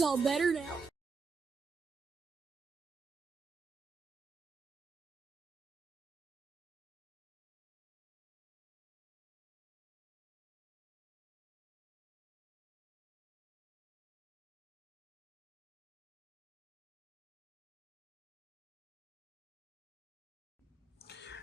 It's all better now.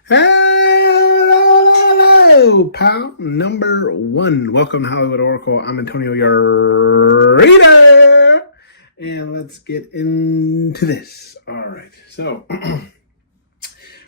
Hello, pal number one. Welcome to Hollywood Oracle. I'm Antonio, your reader. And let's get into this. All right. So,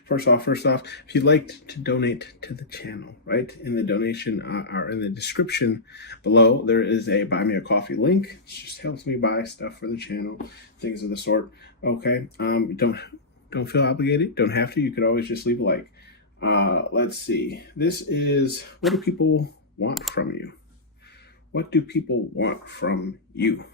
first off, if you'd like to donate to the channel, right, in the donation or in the description below, there is a Buy Me a Coffee link. It just helps me buy stuff for the channel, things of the sort. Okay. Don't feel obligated. Don't have to. You could always just leave a like. Let's see. This is, what do people want from you? What do people want from you?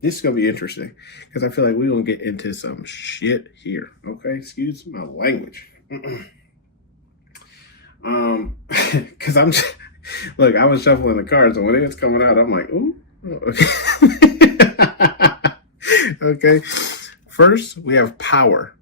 This is going to be interesting because I feel like we're going to get into some shit here. Okay. Excuse my language. Because look, I was shuffling the cards and when it was coming out, I'm like, ooh. Okay. Okay. First, we have power.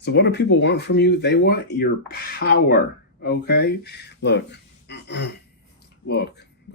So what do people want from you? They want your power, okay? Look,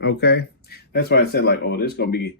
okay? That's why I said like, oh, it's gonna be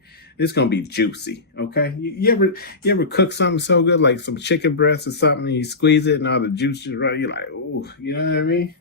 juicy, okay? You ever cook something so good, like some chicken breast or something, and you squeeze it and all the juice just right, you're like, oh, you know what I mean?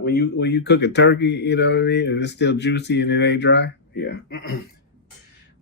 When you cook a turkey, you know what I mean, and it's still juicy and it ain't dry, yeah.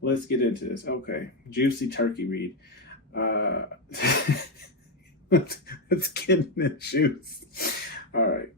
Let's get into this. Okay, juicy turkey read. Let's get in the juice. All right.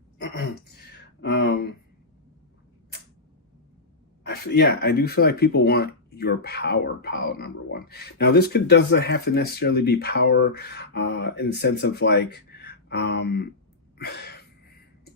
I do feel like people want your power, pile number one. Now, this doesn't have to necessarily be power in the sense of like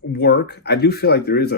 work. I do feel like there is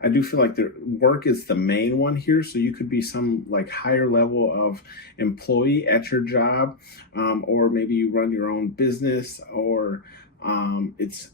I do feel like the work is the main one here. So you could be some like higher level of employee at your job, or maybe you run your own business, or it's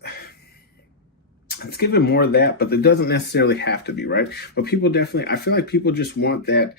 given more of that, but it doesn't necessarily have to be, right? But people definitely, I feel like people just want that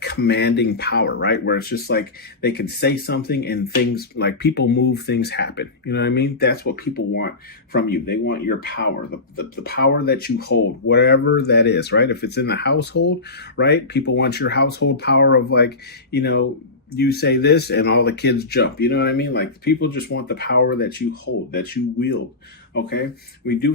commanding power, right? Where it's just like they can say something and things, like people move, things happen. You know what I mean? That's what people want from you. They want your power, the power that you hold, wherever that is, right? If it's in the household, right? People want your household power of like, you know, you say this and all the kids jump. You know what I mean? Like people just want the power that you hold, that you wield. Okay. We do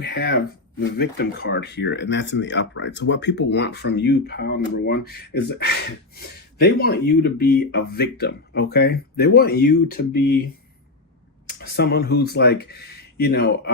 have the victim card here, and that's in the upright. So what people want from you, pile number one, is they want you to be a victim. Okay. They want you to be someone who's like, you know,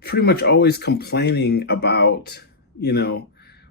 pretty much always complaining about, you know,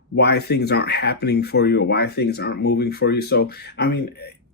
why things aren't happening for you or why things aren't moving for you. So, I mean,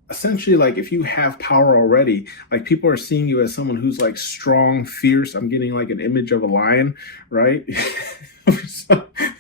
essentially, like if you have power already, like people are seeing you as someone who's like strong, fierce. I'm getting like an image of a lion, right?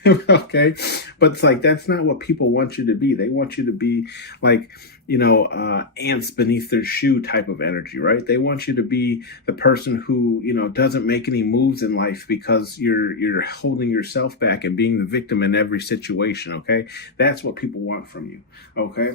Okay. But it's like, that's not what people want you to be. They want you to be like, you know, ants beneath their shoe type of energy, right? They want you to be the person who, you know, doesn't make any moves in life because you're holding yourself back and being the victim in every situation. Okay. That's what people want from you. Okay.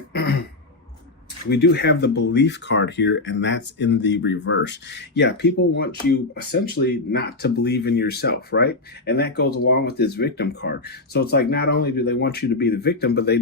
We do have the belief card here, and that's in the reverse. Yeah, people want you essentially not to believe in yourself, right? And that goes along with this victim card. So it's like, not only do they want you to be the victim, but they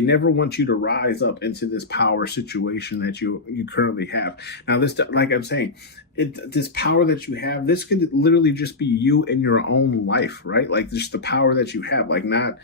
never want you to rise up into this power situation that you currently have. Now, this, like I'm saying, this power that you have, this could literally just be you in your own life, right? Like just the power that you have, like not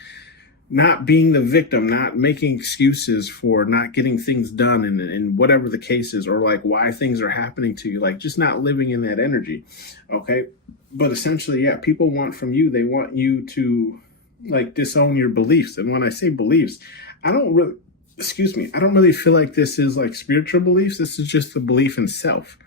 being the victim, not making excuses for not getting things done and whatever the case is, or like why things are happening to you, like just not living in that energy. Okay. But essentially, yeah, people want from you, they want you to like disown your beliefs. And when I say beliefs, I don't really feel like this is like spiritual beliefs. This is just the belief in self,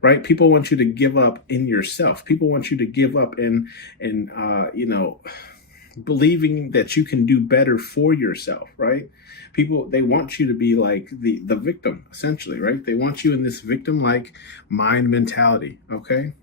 right? People want you to give up in yourself. People want you to give up in you know, believing that you can do better for yourself, right? People, they want you to be like the victim, essentially, right? They want you in this victim-like mind mentality, okay?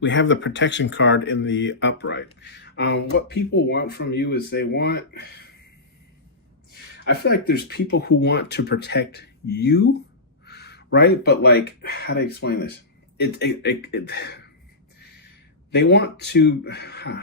We have the protection card in the upright. What people want from you is I feel like there's people who want to protect you, right? But like, how to explain this? They want to, how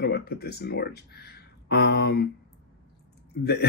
do I put this in words? Um, they,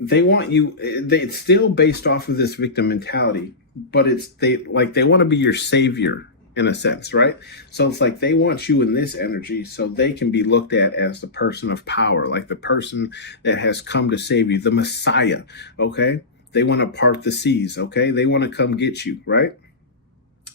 they want you, it's still based off of this victim mentality, but they want to be your savior in a sense, right? So it's like they want you in this energy so they can be looked at as the person of power, like the person that has come to save you, the Messiah, okay? They want to part the seas, okay? They want to come get you, right?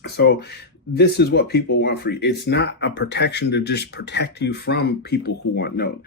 So this is what people want for you. It's not a protection to just protect you from people who want no.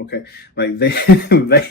Okay, like they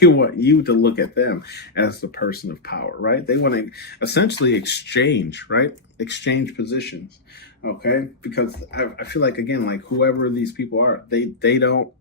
want you to look at them as the person of power, right? They want to essentially exchange, right? Exchange positions, okay? Because I feel like, again, like whoever these people are, they don't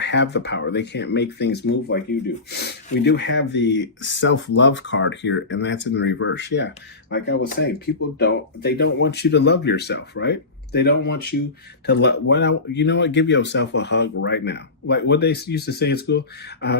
have the power. They can't make things move like you do. We do have the self-love card here, and that's in the reverse. Yeah, like I was saying, people don't want you to love yourself, right? They don't want you to love. You know what? Give yourself a hug right now. Like what they used to say in school.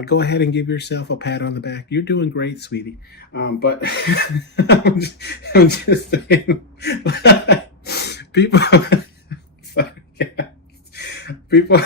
Go ahead and give yourself a pat on the back. You're doing great, sweetie. But I'm just saying, people, sorry, yeah. people.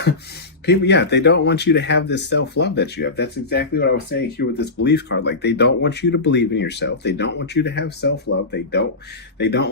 People, yeah, they don't want you to have this self-love that you have. That's exactly what I was saying here with this belief card. Like, they don't want you to believe in yourself. They don't want you to have self-love. They don't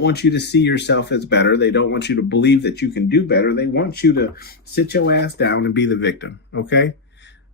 want you to see yourself as better. They don't want you to believe that you can do better. They want you to sit your ass down and be the victim, okay?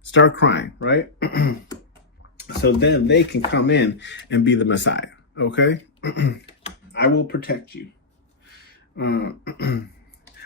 Start crying, right? So then they can come in and be the Messiah, okay? I will protect you. I'm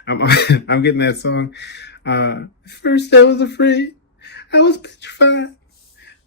getting that song. First I was afraid, I was petrified,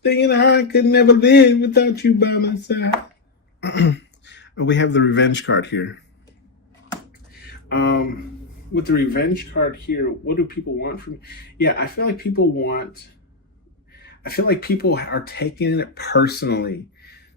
thinking I could never live without you by my side. We have the revenge card here. With the revenge card here, what do people want from me? Yeah, I feel like people are taking it personally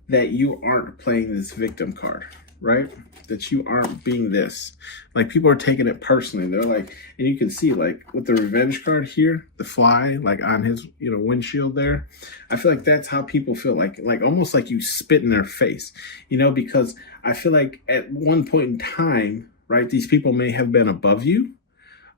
that you aren't playing this victim card, right? That you aren't being this. Like, people are taking it personally. They're like, and you can see, like, with the revenge card here, the fly, like, on his, windshield there. I feel like that's how people feel, like almost like you spit in their face, because I feel like at one point in time, right, these people may have been above you,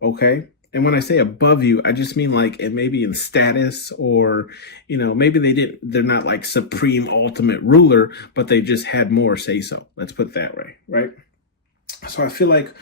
okay? And when I say above you, I just mean like it maybe in status, or, maybe they're not like supreme ultimate ruler, but they just had more say so. Let's put it that way, right? So I feel like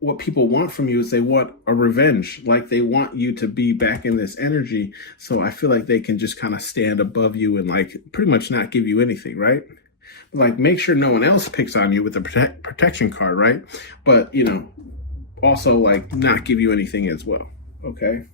what people want from you is they want a revenge. Like, they want you to be back in this energy. So I feel like they can just kind of stand above you and like pretty much not give you anything, right? Like, make sure no one else picks on you with the protection card, right? But, also like not give you anything as well, okay?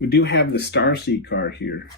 We do have the Starseed card here,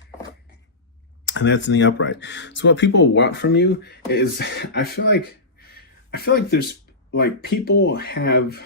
and that's in the upright. So what people want from you is, I feel like there's like, people have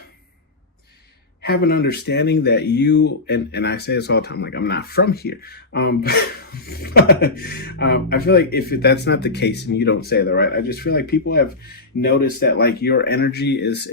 an understanding that you, and I say this all the time, like, I'm not from here. But I feel like if that's not the case and you don't say that, right? I just feel like people have noticed that, like, your energy is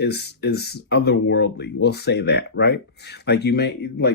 otherworldly. We'll say that, right? Like,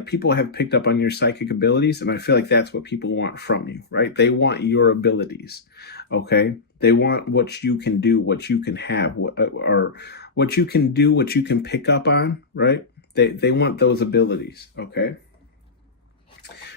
people have picked up on your psychic abilities, and I feel like that's what people want from you, right? They want your abilities, okay? They want what you can do, what you can have, or what you can do, what you can pick up on, right? They want those abilities, okay?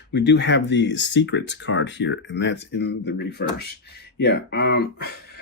We do have the secrets card here, and that's in the reverse. Yeah,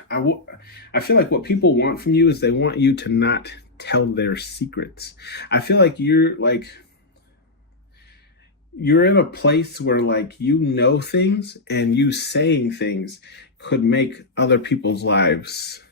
I feel like what people want from you is they want you to not tell their secrets. I feel like you're in a place where, like, things, and you saying things could make other people's lives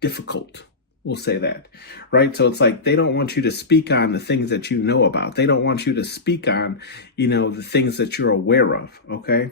difficult. We'll say that, right? So it's like they don't want you to speak on the things that you know about. They don't want you to speak on, the things that you're aware of, okay?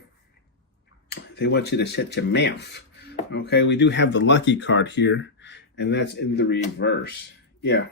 They want you to shut your mouth, okay? We do have the lucky card here, and that's in the reverse. Yeah.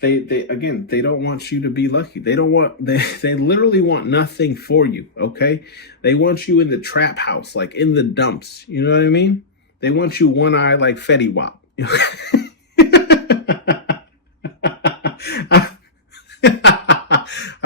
They don't want you to be lucky. They literally want nothing for you, okay? They want you in the trap house, like in the dumps. You know what I mean? They want you one eye like Fetty Wap.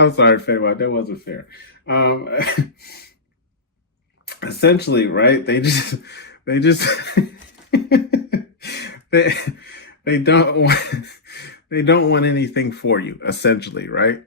I'm sorry, Feywa, that wasn't fair. Um, essentially, right? They just, they, they don't want, they don't want anything for you, essentially, right?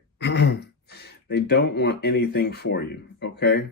They don't want anything for you, okay?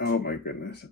Oh my goodness.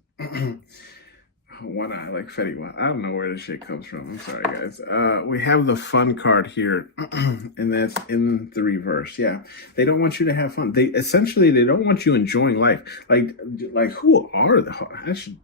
One eye like Fetty Wap. I don't know where this shit comes from. I'm sorry, guys. We have the fun card here, and that's in the reverse. Yeah, they don't want you to have fun. They don't want you enjoying life. Like who are the? I should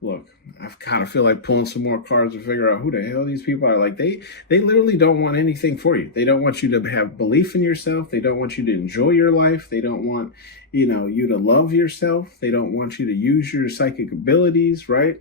look. I kind of feel like pulling some more cards to figure out who the hell these people are. Like they literally don't want anything for you. They don't want you to have belief in yourself. They don't want you to enjoy your life. They don't want, you to love yourself. They don't want you to use your psychic abilities, right?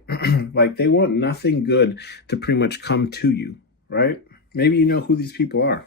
Like they want nothing good to pretty much come to you, right? Maybe you know who these people are.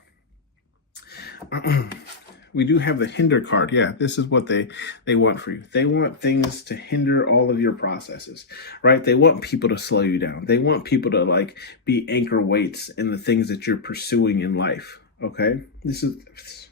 We do have the hinder card. Yeah, this is what they want for you. They want things to hinder all of your processes, right? They want people to slow you down. They want people to like be anchor weights in the things that you're pursuing in life, okay? This is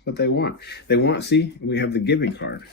what they want. They want, see, we have the giving card.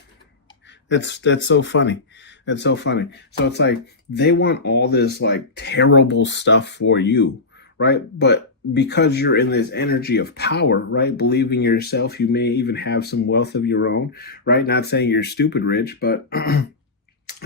That's so funny. That's so funny. So it's like they want all this like terrible stuff for you, right? But because you're in this energy of power, right? Believing yourself, you may even have some wealth of your own, right? Not saying you're stupid rich, but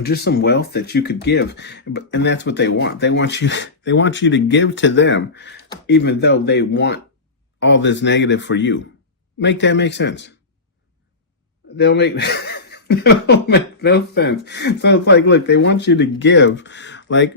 just some wealth that you could give. And that's what they want. They want you to give to them, even though they want all this negative for you. Make that make sense? They'll make no sense. So it's like, look, they want you to give like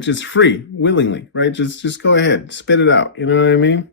just free, willingly, right? Just go ahead, spit it out. You know what I mean?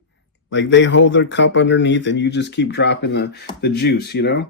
Like they hold their cup underneath and you just keep dropping the juice, Here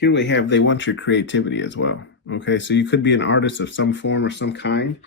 we have, they want your creativity as well. Okay, so you could be an artist of some form or some kind,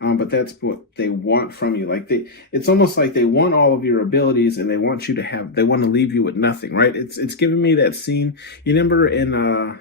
but that's what they want from you. Like it's almost like they want all of your abilities and they want to leave you with nothing, right? It's giving me that scene. You remember in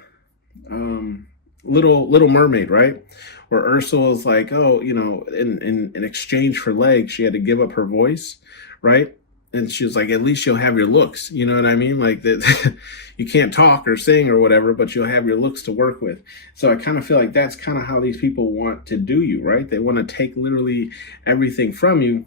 Little Mermaid, right? Where Ursula is like, oh, in exchange for legs, she had to give up her voice, right? And she was like, at least you'll have your looks. You know what I mean? Like that, you can't talk or sing or whatever, but you'll have your looks to work with. So I kind of feel like that's kind of how these people want to do you, right? They want to take literally everything from you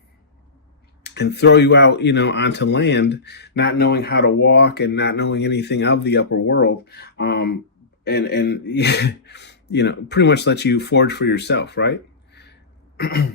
and throw you out, onto land, not knowing how to walk and not knowing anything of the upper world. And pretty much let you forge for yourself, right?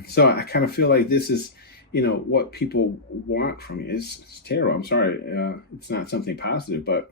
So I kind of feel like this is, what people want from you. It's terrible. I'm sorry. It's not something positive, but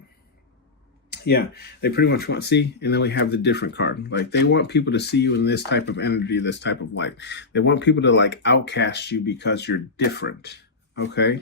yeah, they pretty much want, see, and then we have the different card. Like they want people to see you in this type of energy, this type of light. They want people to like outcast you because you're different. Okay.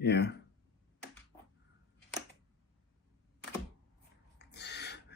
Yeah.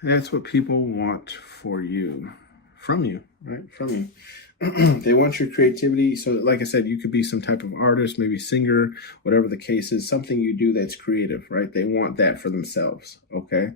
That's what people want for you, from you, right? From you. They want your creativity. So like I said, you could be some type of artist, maybe singer, whatever the case is, something you do that's creative, right? They want that for themselves, okay?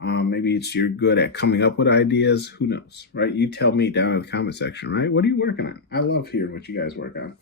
Maybe it's you're good at coming up with ideas. Who knows, right? You tell me down in the comment section, right? What are you working on? I love hearing what you guys work on.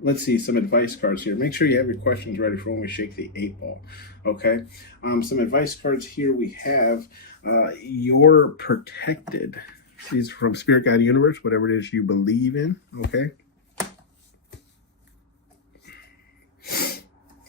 Let's see, some advice cards here. Make sure you have your questions ready for when we shake the 8-ball, okay? Some advice cards here. We have You're Protected. These are from Spirit Guide Universe, whatever it is you believe in, okay?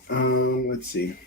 Let's see.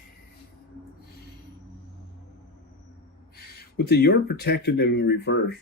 With the You're Protected in the reverse,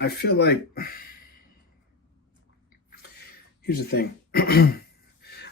I feel like, here's the thing.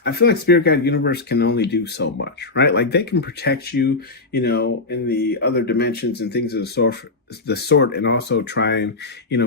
I feel like Spirit Guide Universe can only do so much, right? Like they can protect you, in the other dimensions and things of the sort, and also try and,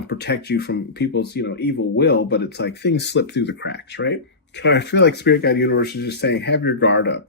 protect you from people's, evil will. But it's like things slip through the cracks, right? So I feel like Spirit Guide Universe is just saying, have your guard up.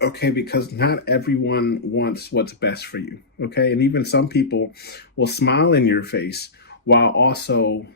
Okay, because not everyone wants what's best for you. Okay, and even some people will smile in your face while also,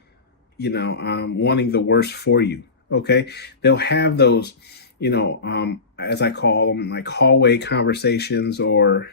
wanting the worst for you. Okay, they'll have those, as I call them, like hallway conversations, or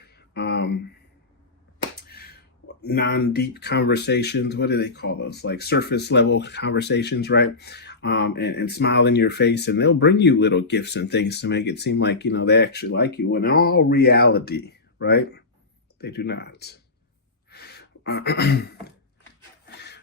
non-deep conversations. What do they call those? Like surface level conversations, right? And smile in your face, and they'll bring you little gifts and things to make it seem like, they actually like you. When in all reality, right, they do not.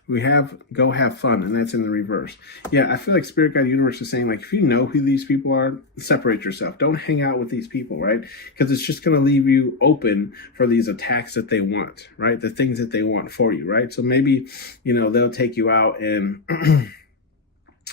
We have go have fun, and that's in the reverse. Yeah, I feel like Spirit Guide Universe is saying, like, if you know who these people are, separate yourself. Don't hang out with these people, right? Because it's just going to leave you open for these attacks that they want, right? The things that they want for you, right? So maybe, they'll take you out and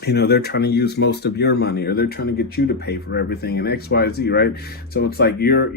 they're trying to use most of your money, or they're trying to get you to pay for everything and X, Y, Z, right? So it's like they're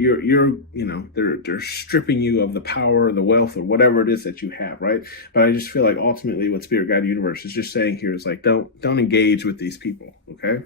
stripping you of the power or the wealth or whatever it is that you have, right? But I just feel like ultimately what Spirit Guide Universe is just saying here is like, don't engage with these people, okay?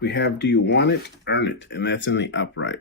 We have, do you want it? Earn it. And that's in the upright.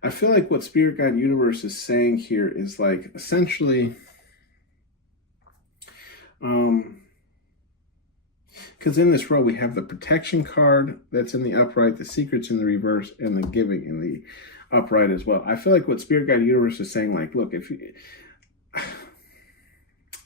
I feel like what Spirit Guide Universe is saying here is like essentially, because in this row we have the protection card that's in the upright, the secrets in the reverse, and the giving in the upright as well. I feel like what Spirit Guide Universe is saying, like, look,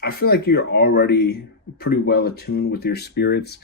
I feel like you're already pretty well attuned with your spirits,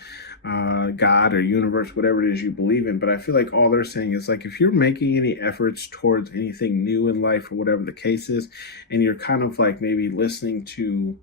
God or universe, whatever it is you believe in. But I feel like all they're saying is, like, if you're making any efforts towards anything new in life or whatever the case is, and you're kind of like maybe listening to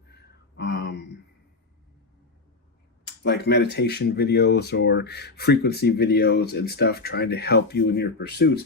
like meditation videos or frequency videos and stuff trying to help you in your pursuits,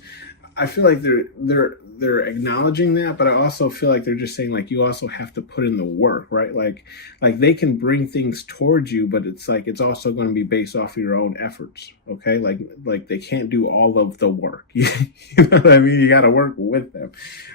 I feel like they're acknowledging that, but I also feel like they're just saying, like, you also have to put in the work, right? Like they can bring things towards you, but it's like it's also going to be based off of your own efforts, okay? Like they can't do all of the work. You know what I mean? You got to work with them,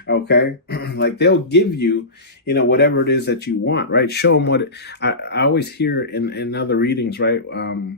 okay? Like they'll give you, whatever it is that you want, right? Show them what I always hear in other readings, right?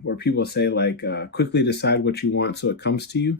Where people say, like, quickly decide what you want so it comes to you.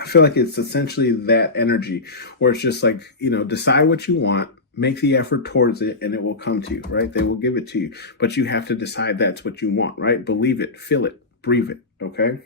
I feel like it's essentially that energy, where it's just like, decide what you want, make the effort towards it, and it will come to you, right? They will give it to you, but you have to decide that's what you want, right? Believe it, feel it, breathe it, okay?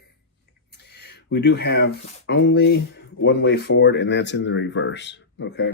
We do have only one way forward, and that's in the reverse, okay?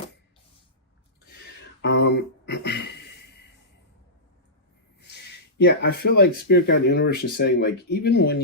Yeah, I feel like Spirit Guide Universe is saying, like, even when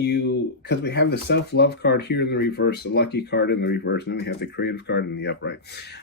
because we have the self-love card here in the reverse, the lucky card in the reverse, and then we have the creative card in the upright.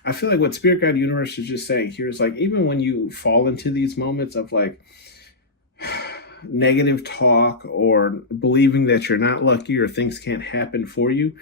I feel like what Spirit Guide Universe is just saying here is, like, even when you fall into these moments of, like, negative talk or believing that you're not lucky or things can't happen for you,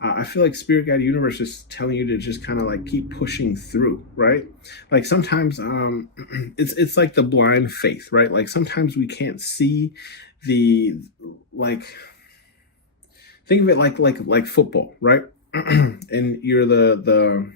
I feel like Spirit Guide Universe is telling you to just kind of like keep pushing through, right? Like sometimes it's like the blind faith, right? Like sometimes we can't see the, like, think of it like football, right? And you're the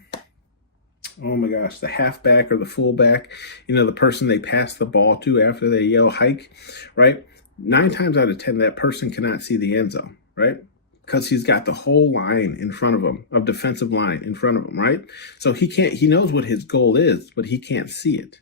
oh my gosh, the halfback or the fullback, the person they pass the ball to after they yell hike, right? 9 times out of 10, that person cannot see the end zone, right? Because he's got the whole line in front of him, of defensive line in front of him, right? So he knows what his goal is, but he can't see it,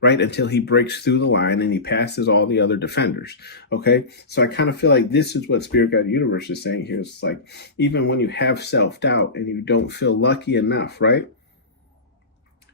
right? Until he breaks through the line and he passes all the other defenders, okay? So I kind of feel like this is what Spirit Guide Universe is saying here. It's like, even when you have self-doubt and you don't feel lucky enough, right?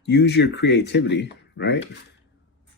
Use your creativity, right?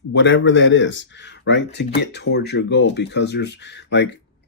Whatever that is, right? To get towards your goal, because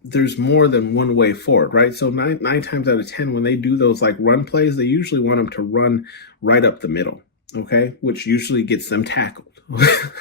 there's more than one way forward, right? So nine times out of 10, when they do those like run plays, they usually want them to run right up the middle, okay? Which usually gets them tackled,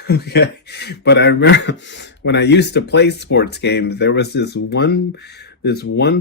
okay? But I remember when I used to play sports games, there was this one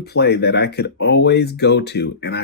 play that I could always go to, and I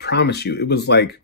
promise you, it was like,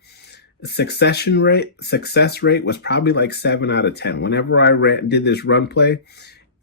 success rate was probably like 7 out of 10. Whenever I did this run play,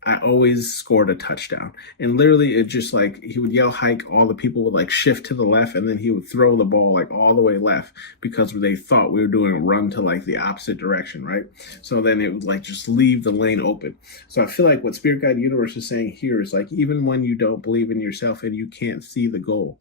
I always scored a touchdown. And literally, it just like, he would yell hike, all the people would like shift to the left, and then he would throw the ball like all the way left, because they thought we were doing a run to like the opposite direction, right? So then it would like just leave the lane open. So I feel like what Spirit Guide Universe is saying here is, like, even when you don't believe in yourself and you can't see the goal,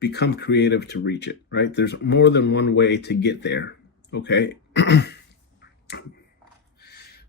become creative to reach it, right? There's more than one way to get there, okay?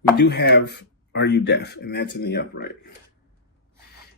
We do have, are you deaf? And that's in the upright.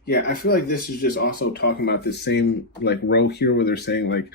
Yeah, I feel like this is just also talking about the same like row here where they're saying like,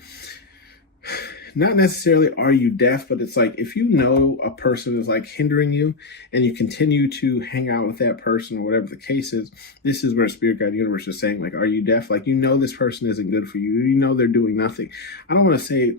not necessarily are you deaf, but it's like if you know a person is like hindering you and you continue to hang out with that person or whatever the case is, this is where Spirit Guide Universe is saying like, are you deaf? Like, you know, this person isn't good for you. You know, they're doing nothing. I don't want to say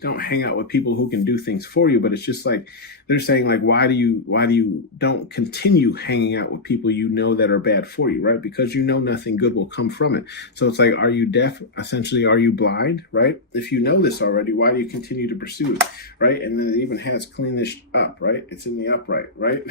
don't hang out with people who can do things for you, but it's just like they're saying like, why do you don't continue hanging out with people you know that are bad for you, right? Because you know nothing good will come from it. So it's like, are you deaf? Essentially, are you blind, right? If you know this already, why do you continue to pursue it, right? And then it even has clean this up, right? It's in the upright, right?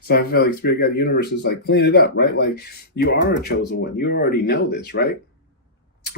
So I feel like Spirit Guide Universe is like, clean it up, right? Like, you are a chosen one. You already know this, right?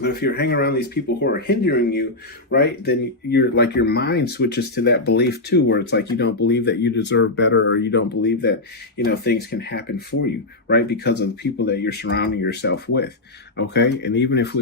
But if you're hanging around these people who are hindering you, right, then you're like, your mind switches to that belief too, where it's like you don't believe that you deserve better, or you don't believe that, you know, things can happen for you, right, because of the people that you're surrounding yourself with. Okay. And even if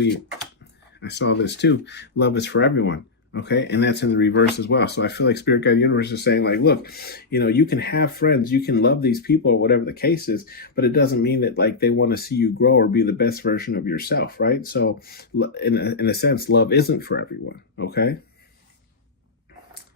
I saw this too, love is for everyone. Okay. And that's in the reverse as well. So I feel like Spirit Guide Universe is saying like, look, you know, you can have friends, you can love these people or whatever the case is, but it doesn't mean that like they want to see you grow or be the best version of yourself. Right. So in a sense, love isn't for everyone. Okay.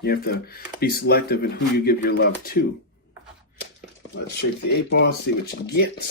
You have to be selective in who you give your love to. Let's shake the 8 ball, see what you get.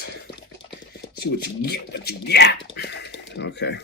See what you get, what you got. Okay.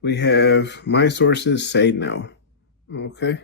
We have my sources say no. Okay.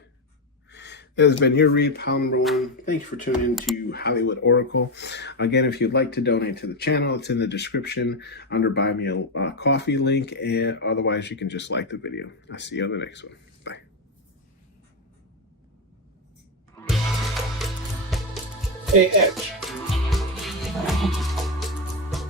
That has been your read, pile number 1. Thank you for tuning in to Hollywood Oracle. Again, if you'd like to donate to the channel, it's in the description under Buy Me a Coffee link, and otherwise you can just like the video. I'll see you on the next one. Bye. AH.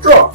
Draw.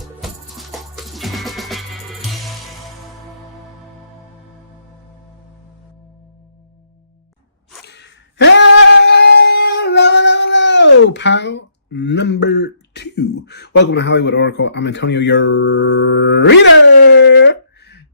Hello, pile number 2. Welcome to Hollywood Oracle. I'm Antonio, your reader.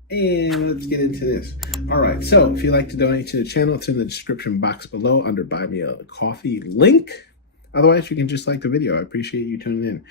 And let's get into this. All right, so if you'd like to donate to the channel, it's in the description box below under Buy Me a Coffee link. Otherwise, you can just like the video. I appreciate you tuning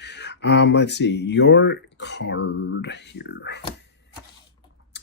in. Let's see, your card here.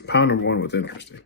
Pile number 1 was interesting.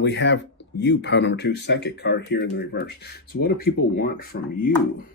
We have you, pile number 2, psychic card here in the reverse. So what do people want from you?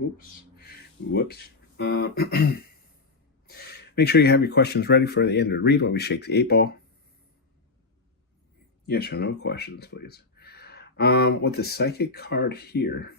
Oops. Whoops. Make sure you have your questions ready for the end of the read when we shake the 8 ball. Yes or no questions, please. With the psychic card here,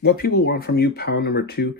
what people want from you, pile number 2,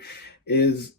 is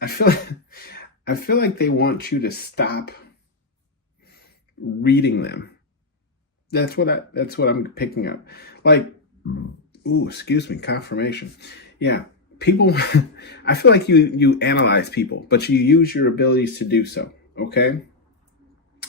I feel like they want you to stop reading them. That's what I'm picking up. Like, ooh, excuse me, confirmation. Yeah, people. I feel like you analyze people, but you use your abilities to do so. Okay.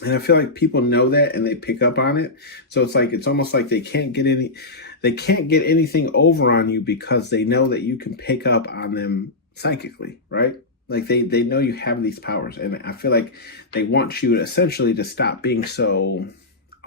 And I feel like people know that and they pick up on it. So it's almost like they can't get anything over on you because they know that you can pick up on them psychically, right? Like they know you have these powers, and I feel like they want you essentially to stop being so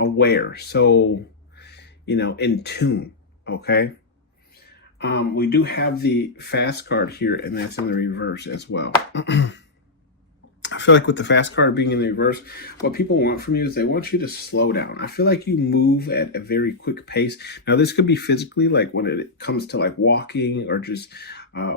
aware, so, you know, in tune. Okay. We do have the fast card here, and that's in the reverse as well. I feel like with the fast card being in the reverse, what people want from you is they want you to slow down. I feel like you move at a very quick pace. Now, this could be physically, like when it comes to like walking or just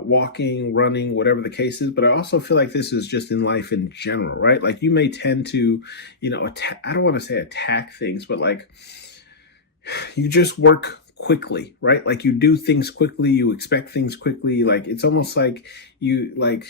walking, running, whatever the case is. But I also feel like this is just in life in general, right? Like you may tend to, you know, I don't want to say attack things, but like you just work quickly, right? Like you do things quickly, you expect things quickly. Like it's almost like you like,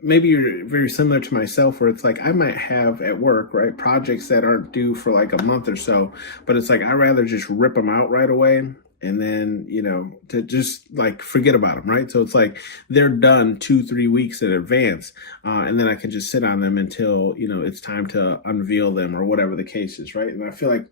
maybe you're very similar to myself, where it's like I might have at work, right, projects that aren't due for like a month or so, but it's like I'd rather just rip them out right away and then, you know, to just like forget about them, right? So it's like they're done 2-3 weeks in advance, and then I can just sit on them until, you know, it's time to unveil them or whatever the case is, right? And I feel like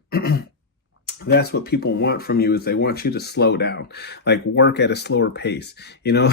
That's what people want from you, is they want you to slow down, like work at a slower pace, you know.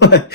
Like,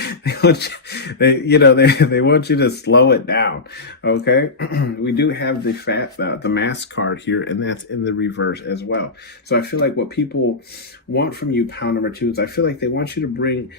they want you to slow it down. Okay. We do have the mask card here, and that's in the reverse as well. So I feel like what people want from you, pound number 2, is I feel like they want you to bring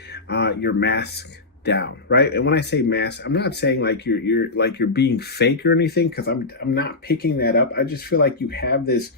your mask down, right? And when I say mask, I'm not saying like you're being fake or anything, because I'm not picking that up. I just feel like you have this,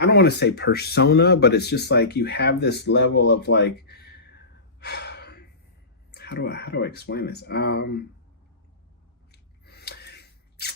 I don't want to say persona, but it's just like you have this level of like, how do I explain this?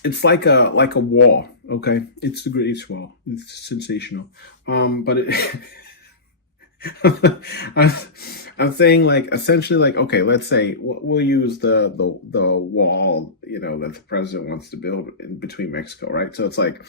It's like a wall. Okay, it's the greatest wall. It's sensational. But I'm saying like essentially like, okay, let's say we'll use the wall, that the president wants to build in between Mexico, right? So it's like,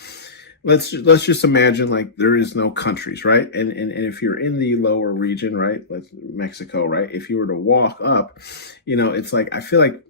let's just imagine like there is no countries, right? And if you're in the lower region, right, like Mexico, right, if you were to walk up, it's like, I feel like,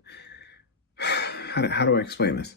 how do I explain this?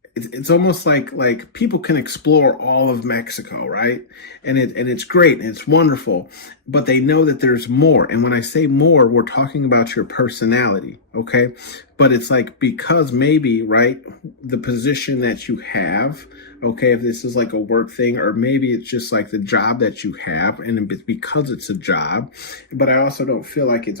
It's almost like people can explore all of Mexico, right? And it's great and it's wonderful, but they know that there's more. And when I say more, we're talking about your personality, okay? But it's like, because maybe, right, the position that you have, okay, if this is like a work thing, or maybe it's just like the job that you have, and it's because it's a job. But I also don't feel like it's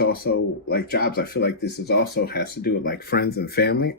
also like jobs. I feel like this is also has to do with like friends and family.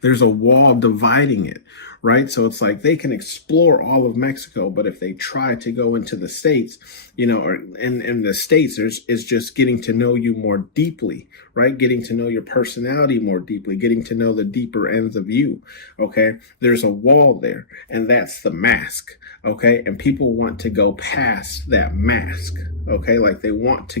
There's a wall dividing it, right? So it's like they can explore all of Mexico, but if they try to go into the States, and the States, is just getting to know you more deeply, right? Getting to know your personality more deeply, getting to know the deeper ends of you, okay? There's a wall there, and that's the mask, okay? And people want to go past that mask, okay? Like they want to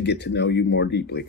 get to know you more deeply.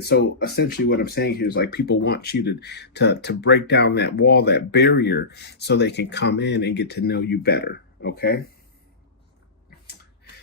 So essentially what I'm saying here is like people want you to break down that wall, that barrier, so they can come in and get to know you better, okay?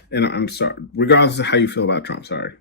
And I'm sorry, regardless of how you feel about Trump, sorry.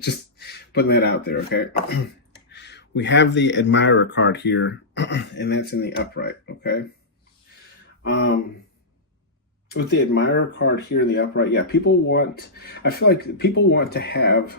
Just putting that out there, okay? We have the admirer card here, and that's in the upright, okay? With the admirer card here in the upright, yeah, I feel like people want to have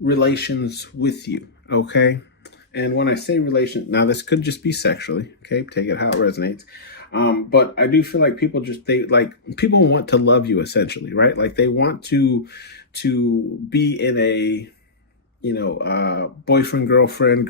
relations with you, okay? And when I say relation, now this could just be sexually, okay? Take it how it resonates. But I do feel like people want to love you, essentially, right? Like they want to be in a, boyfriend, girlfriend,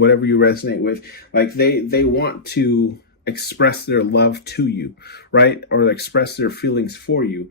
whatever you resonate with. Like they want to express their love to you, right? Or express their feelings for you.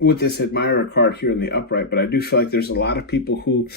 With this admirer card here in the upright, but I do feel like there's a lot of people who,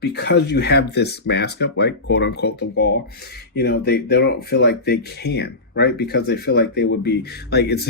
because you have this mask up, like quote unquote the wall, they don't feel like they can, right? Because they feel like they would be like, it's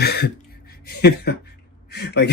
like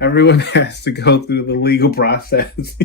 everyone has to go through the legal process.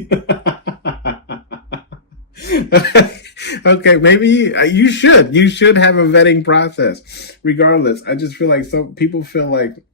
Okay, maybe you should have a vetting process. Regardless, I just feel like some people feel like,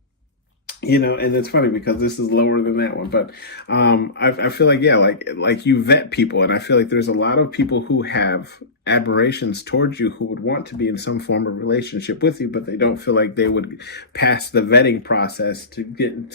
and it's funny because this is lower than that one, but I feel like, yeah, like you vet people, and I feel like there's a lot of people who have admirations towards you, who would want to be in some form of relationship with you, but they don't feel like they would pass the vetting process to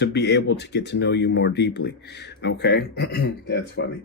be able to get to know you more deeply. Okay, that's funny.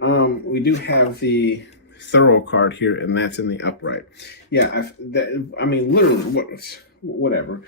We do have the thorough card here, and that's in the upright. Yeah, literally, whatever.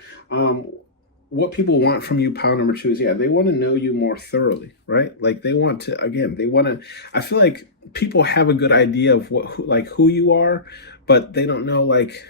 What people want from you, pound number 2, is, yeah, they want to know you more thoroughly, right? Like they want to, I feel like people have a good idea of who you are, but they don't know like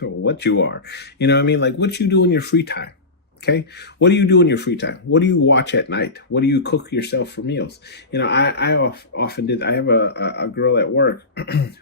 what you are. You know what I mean? Like what you do in your free time. Okay. What do you do in your free time? What do you watch at night? What do you cook yourself for meals? I often did. I have a girl at work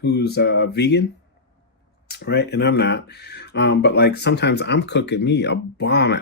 who's vegan. Right. And I'm not. But like sometimes I'm cooking me a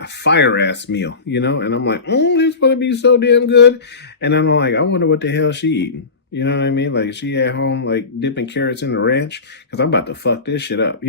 fire ass meal, and I'm like, this going to be so damn good. And I'm like, I wonder what the hell she eating. You know what I mean? Like she at home, like dipping carrots in the ranch, because I'm about to fuck this shit up.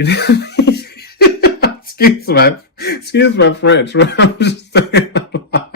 Excuse my French, but I'm just saying a lot.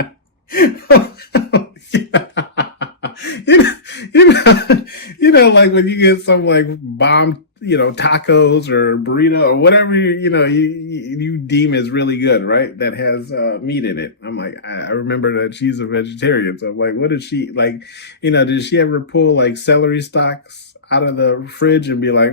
Like when you get some like bomb, tacos or burrito or whatever you deem as really good, right? That has meat in it. I'm like, I remember that she's a vegetarian, so I'm like, what did she like? Did she ever pull like celery stalks out of the fridge and be like,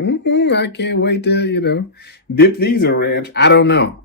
I can't wait to dip these in ranch? I don't know.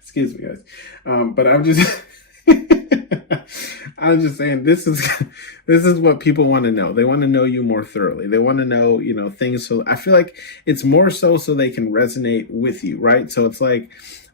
Excuse me, guys, but I'm just. I'm just saying this is what people want to know. They want to know you more thoroughly. They want to know, things. So I feel like it's more so they can resonate with you, right? So it's like,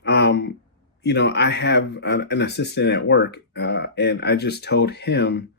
I have an assistant at work, and I just told him,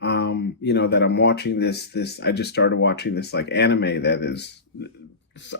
that I'm watching this. I just started watching this like anime that is,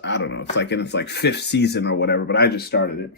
I don't know, it's like in its like 5th season or whatever, but I just started it.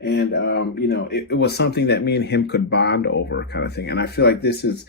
And, it was something that me and him could bond over kind of thing. And I feel like this is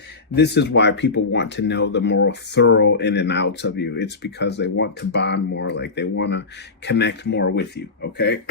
why people want to know the more thorough in and outs of you. It's because they want to bond more, like they want to connect more with you. Okay.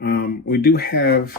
We do have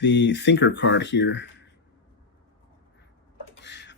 the thinker card here.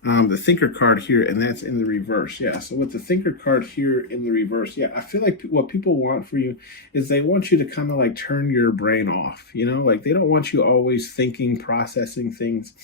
The thinker card here, and that's in the reverse. Yeah, so with the thinker card here in the reverse, yeah, I feel like what people want for you is they want you to kind of like turn your brain off, like they don't want you always thinking, processing things,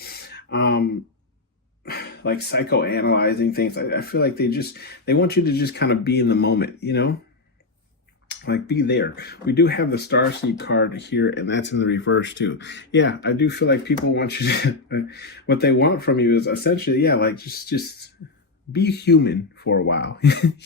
like psychoanalyzing things. I feel like they want you to just kind of be in the moment, like be there. We do have the starseed card here, and that's in the reverse too. Yeah, I do feel like people want you to, what they want from you is essentially, yeah, like just be human for a while.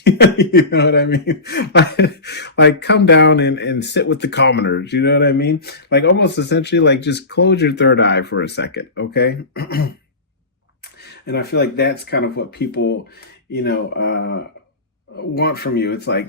You know what I mean? Like come down and sit with the commoners. You know what I mean? Like almost essentially like just close your third eye for a second. Okay. And I feel like that's kind of what people, want from you. It's like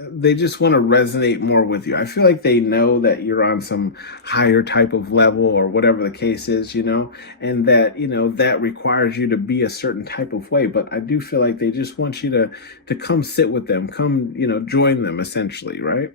they just want to resonate more with you. I feel like they know that you're on some higher type of level or whatever the case is, and that that requires you to be a certain type of way. But I do feel like they just want you to come sit with them, come join them essentially, right?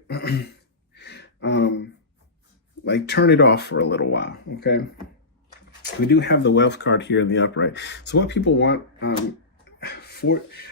Like turn it off for a little while. Okay, we do have the wealth card here in the upright. So what people want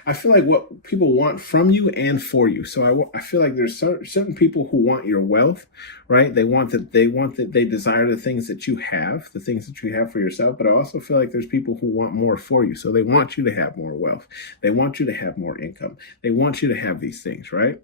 I feel like what people want from you and for you. So I feel like there's certain people who want your wealth, right? They desire the things that you have, the things that you have for yourself. But I also feel like there's people who want more for you. So they want you to have more wealth. They want you to have more income. They want you to have these things, right?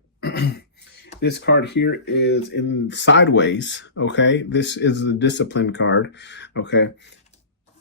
This card here is in sideways. Okay. This is the discipline card. Okay.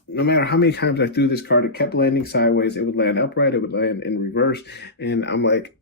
No matter how many times I threw this card, it kept landing sideways. It would land upright. It would land in reverse. And I'm like,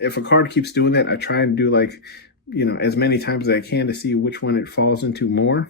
if a card keeps doing that, I try and do like, as many times as I can to see which one it falls into more,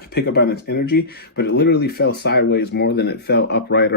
to pick up on its energy. But it literally fell sideways more than it fell upright.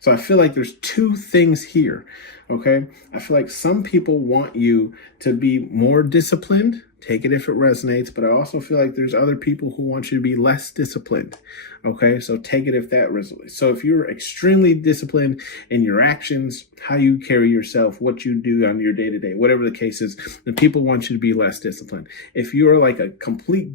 So I feel like there's two things here. Okay. I feel like some people want you to be more disciplined. Take it if it resonates, but I also feel like there's other people who want you to be less disciplined. Okay, so take it if that resonates. So if you're extremely disciplined in your actions, how you carry yourself, what you do on your day-to-day, whatever the case is, then people want you to be less disciplined. If you're like a complete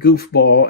goofball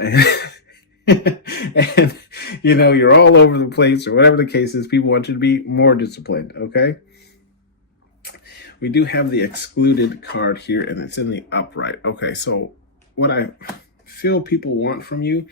and you're all over the place or whatever the case is, people want you to be more disciplined. Okay. We do have the excluded card here, and it's in the upright. Okay, so what I feel people want from you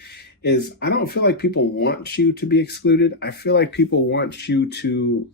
is, I don't feel like people want you to be excluded. I feel like people want you to,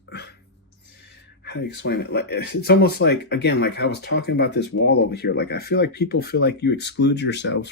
how do you explain it? Like, it's almost like, again, like I was talking about this wall over here. Like I feel like people feel like you exclude yourselves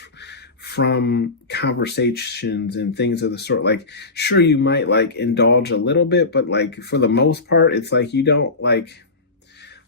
from conversations and things of the sort. Like, sure, you might like indulge a little bit, but like for the most part, it's like you don't like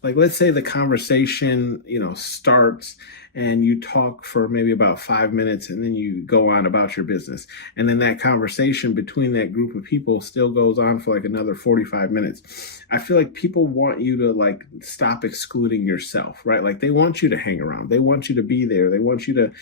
let's say the conversation, starts and you talk for maybe about 5 minutes and then you go on about your business. And then that conversation between that group of people still goes on for like another 45 minutes. I feel like people want you to like stop excluding yourself, right? Like they want you to hang around. They want you to be there. They want you to,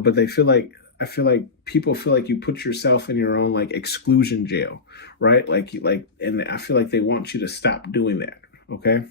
but I feel like people feel like you put yourself in your own like exclusion jail, right? And I feel like they want you to stop doing that. Okay.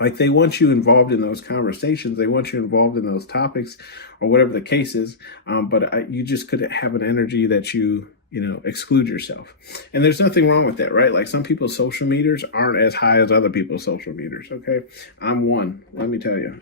Like they want you involved in those conversations. They want you involved in those topics or whatever the case is. But you just couldn't have an energy that you exclude yourself. And there's nothing wrong with that, right? Like some people's social meters aren't as high as other people's social meters, okay? I'm one, let me tell you.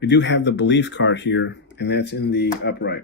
We do have the belief card here, and that's in the upright.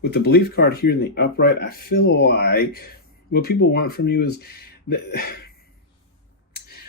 With the belief card here in the upright, I feel like what people want from you is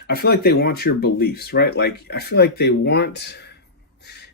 I feel like they want your beliefs, right? Like I feel like they want,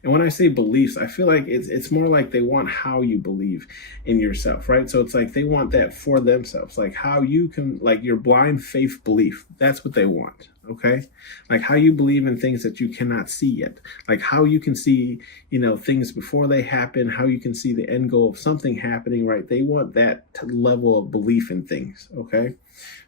and when I say beliefs, I feel like it's more like they want how you believe in yourself, right? So it's like they want that for themselves, like how you can, like your blind faith belief. That's what they want, okay? Like how you believe in things that you cannot see yet, like how you can see, things before they happen, how you can see the end goal of something happening, right? They want that level of belief in things, okay?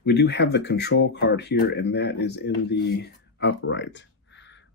We do have the control card here, and that is in the upright,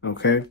okay?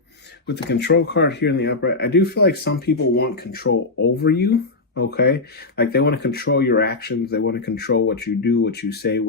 With the control card here in the upright, I do feel like some people want control over you, okay? Like they want to control your actions. They want to control what you do, what you say,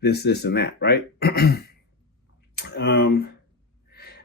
this, and that, right?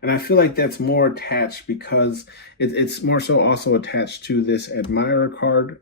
And I feel like that's more attached because it's more so also attached to this admirer card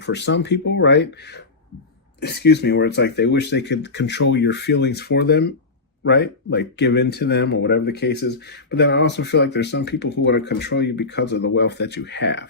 for some people, right? Excuse me, where it's like they wish they could control your feelings for them, right? Like give in to them or whatever the case is. But then I also feel like there's some people who want to control you because of the wealth that you have.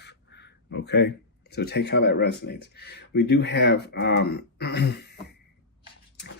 Okay. So take how that resonates. We do have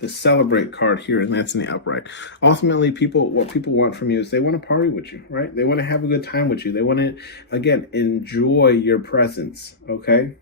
the celebrate card here, and that's in the upright. Ultimately, what people want from you is they want to party with you, right? They want to have a good time with you. They want to, again, enjoy your presence. Okay.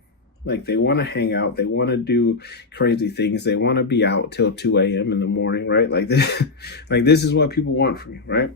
Like they want to hang out, they want to do crazy things, they want to be out till 2 a.m. in the morning, right? Like this is what people want from you, right?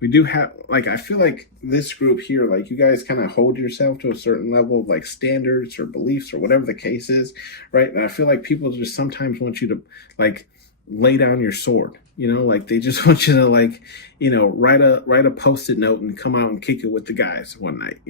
We do have, like, I feel like this group here, like you guys kind of hold yourself to a certain level of like standards or beliefs or whatever the case is, right? And I feel like people just sometimes want you to like lay down your sword, like they just want you to like, write a Post-it note and come out and kick it with the guys one night,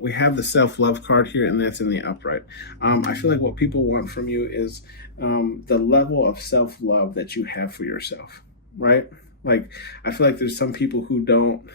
We have the self-love card here, and that's in the upright. I feel like what people want from you is the level of self-love that you have for yourself, right? Like, I feel like there's some people who don't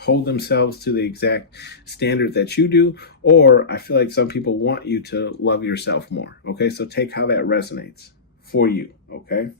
hold themselves to the exact standard that you do, or I feel like some people want you to love yourself more, okay? So take how that resonates for you, okay?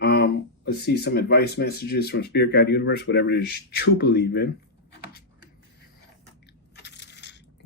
Let's see some advice messages from Spirit Guide Universe, whatever it is you believe in.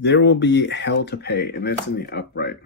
There will be hell to pay, and that's in the upright.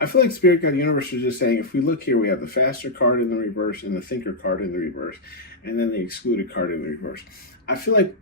I feel like Spirit Guide Universe is just saying, if we look here, we have the faster card in the reverse and the thinker card in the reverse, and then the excluded card in the reverse. I feel like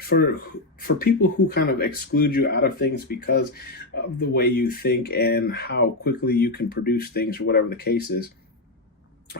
for people who kind of exclude you out of things because of the way you think and how quickly you can produce things or whatever the case is,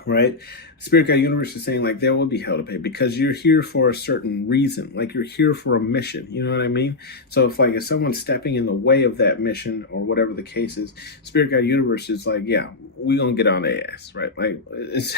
right? Spirit Guide Universe is saying like there will be hell to pay because you're here for a certain reason, like you're here for a mission, you know what I mean? So if someone's stepping in the way of that mission or whatever the case is, Spirit Guide Universe is like, yeah, we gonna get on their ass, right? Like it's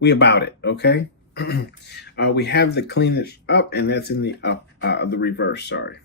we about it, okay? We have the clean it up, and that's in the the reverse, sorry.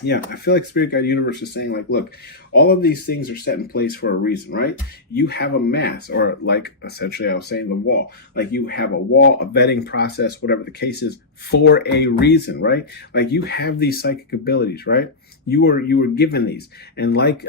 Yeah, I feel like Spirit Guide Universe is saying like, look, all of these things are set in place for a reason, right? You have a mass, or like essentially I was saying the wall, like you have a wall, a vetting process, whatever the case is, for a reason, right? Like you have these psychic abilities, right? You were given these, and like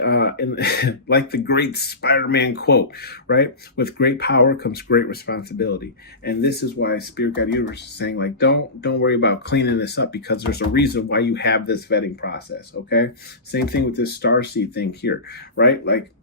like the great Spider-Man quote, right? With great power comes great responsibility, and this is why Spirit Guide Universe is saying like, don't worry about cleaning this up because there's a reason why you have this vetting process. Okay, same thing with this starseed thing here, right? Like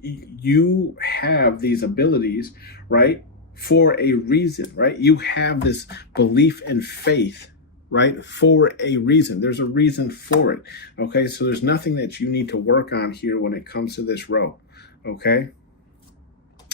you have these abilities, right, for a reason, right? You have this belief and faith, right, for a reason. There's a reason for it, okay? So there's nothing that you need to work on here when it comes to this row, okay?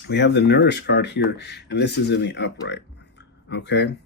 We have the Nourish card here, and this is in the upright, okay?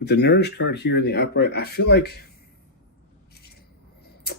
With the Nourish card here in the upright, I feel like,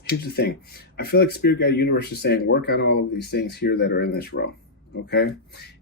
here's the thing. I feel like Spirit Guide Universe is saying, work on all of these things here that are in this row, okay?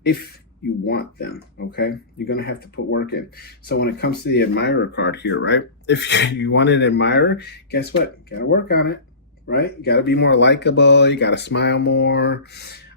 If you want them, okay? You're going to have to put work in. So when it comes to the admirer card here, right? If you want an admirer, guess what? Got to work on it, right? You got to be more likable. You got to smile more.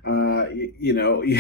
You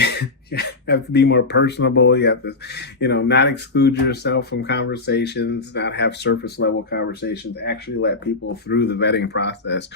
have to be more personable. You have to, not exclude yourself from conversations, not have surface level conversations, actually let people through the vetting process,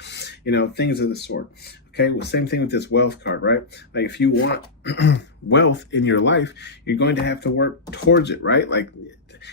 things of the sort. Okay, well, same thing with this wealth card, right? Like if you want wealth in your life, you're going to have to work towards it, right? Like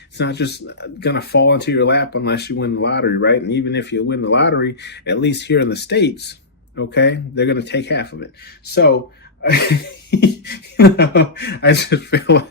it's not just going to fall into your lap unless you win the lottery, right? And even if you win the lottery, at least here in the States, okay, they're going to take half of it. So, I just feel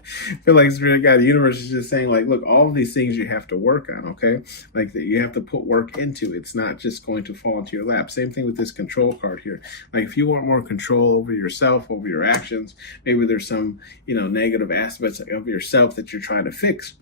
like Spirit God, the universe is just saying, like, look, all of these things you have to work on, okay? Like that you have to put work into. It's not just going to fall into your lap. Same thing with this control card here. Like if you want more control over yourself, over your actions, maybe there's some, negative aspects of yourself that you're trying to fix.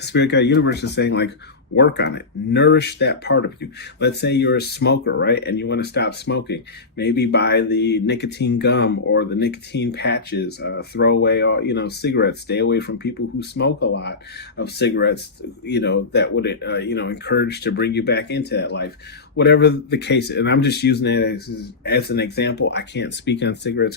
Spirit Guide Universe is saying, like, work on it. Nourish that part of you. Let's say you're a smoker, right? And you want to stop smoking. Maybe buy the nicotine gum or the nicotine patches. Throw away all, cigarettes. Stay away from people who smoke a lot of cigarettes, that would, encourage to bring you back into that life. Whatever the case. And I'm just using it as an example. I can't speak on cigarettes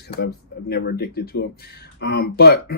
because I've never addicted to them. But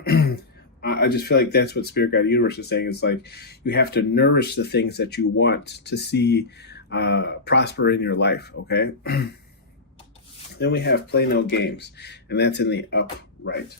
I just feel like that's what Spirit Guide Universe is saying. It's like you have to nourish the things that you want to see prosper in your life, okay? Then we have Play No Games, and that's in the upright.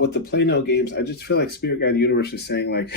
With the Play No Games, I just feel like Spirit Guide Universe is saying, like,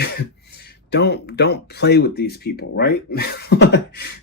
don't play with these people, right?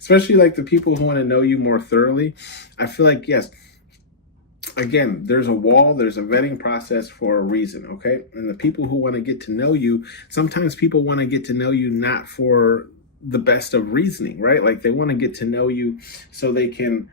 Especially like the people who want to know you more thoroughly. I feel like, yes, again, there's a wall, there's a vetting process for a reason, okay? And the people who want to get to know you, sometimes people want to get to know you not for the best of reasoning, right? Like they want to get to know you so they can,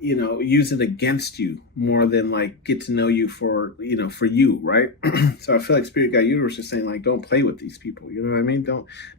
use it against you more than like get to know you for you, right? So I feel like Spirit Guide Universe is saying, like, don't play with these people, you know what I mean?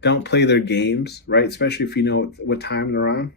Don't play their games, right? Especially if you know what time they're on.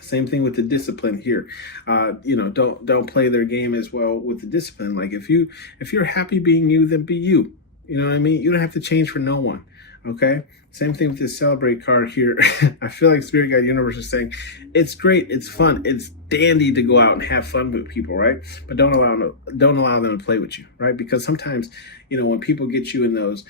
Same thing with the discipline here. Don't play their game as well with the discipline. Like if you're happy being you, then be you. You know what I mean? You don't have to change for no one. Okay. Same thing with this celebrate card here. I feel like Spirit Guide Universe is saying it's great, it's fun, it's dandy to go out and have fun with people, right? But don't allow them to play with you, right? Because sometimes, when people get you in those,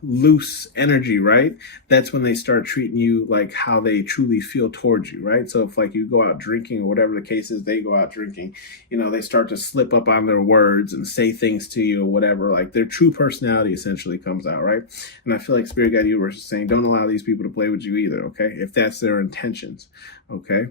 loose energy, right? That's when they start treating you like how they truly feel towards you, right? So if like you go out drinking or whatever the case is, they go out drinking, they start to slip up on their words and say things to you or whatever, like their true personality essentially comes out, right? And I feel like Spirit Guide Universe is saying, don't allow these people to play with you either, okay? If that's their intentions, okay?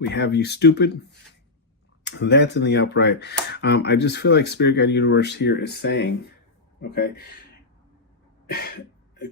We have you stupid. That's in the upright. I just feel like Spirit Guide Universe here is saying, okay,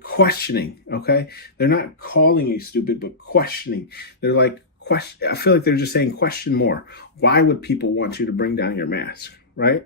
questioning, okay? They're not calling you stupid, but questioning. They're like, I feel like they're just saying, question more. Why would people want you to bring down your mask, right?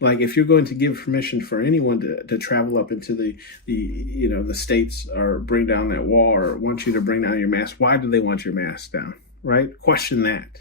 Like if you're going to give permission for anyone to travel up into the states or bring down that wall or want you to bring down your mask, why do they want your mask down, right? Question that,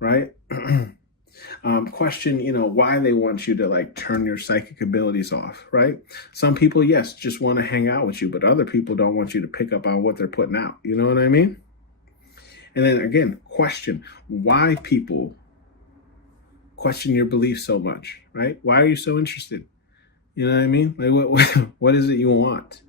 right? Question, why they want you to like turn your psychic abilities off, right? Some people, yes, just want to hang out with you, but other people don't want you to pick up on what they're putting out. You know what I mean? And then again, question why people question your beliefs so much, right? Why are you so interested? You know what I mean? Like what is it you want?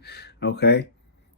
Okay.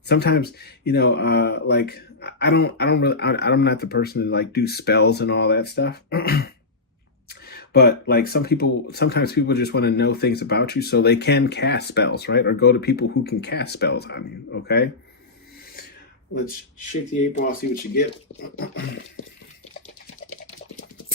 Sometimes, like I'm not the person to like do spells and all that stuff. But like sometimes people just want to know things about you so they can cast spells, right? Or go to people who can cast spells on you, okay? Let's shake the 8 ball, see what you get.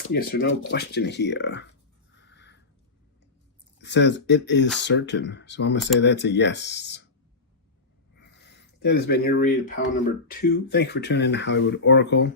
Yes or no question here. It says it is certain. So I'm going to say that's a yes. That has been your read, pile number 2. Thank you for tuning in to Hollywood Oracle.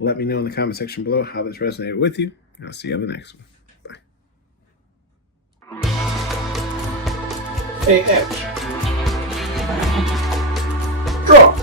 Let me know in the comment section below how this resonated with you. I'll see you on the next one. AH. Draw.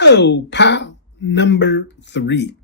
Hello, pal number 3.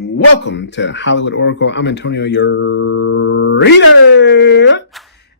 Welcome to Hollywood Oracle. I'm Antonio, your reader.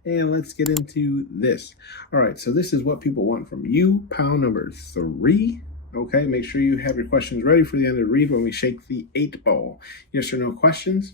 And let's get into this. All right, so this is what people want from you, pile number 3. Okay, make sure you have your questions ready for the end of the read when we shake the 8 ball. Yes or no questions?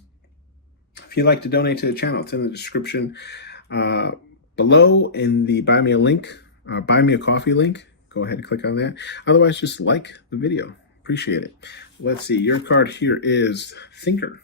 If you'd like to donate to the channel, it's in the description below in the buy me a coffee link. Go ahead and click on that. Otherwise, just like the video. Appreciate it. Let's see. Your card here is Thinker,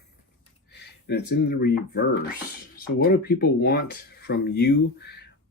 and it's in the reverse. So what do people want from you,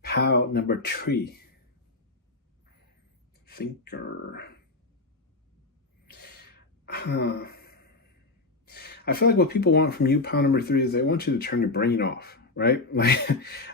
pile number 3? Thinker. I feel like what people want from you, pile number 3, is they want you to turn your brain off, right? Like,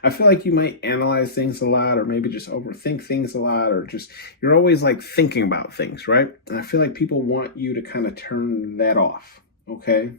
I feel like you might analyze things a lot, or maybe just overthink things a lot, or just, you're always like thinking about things, right? And I feel like people want you to kind of turn that off, okay?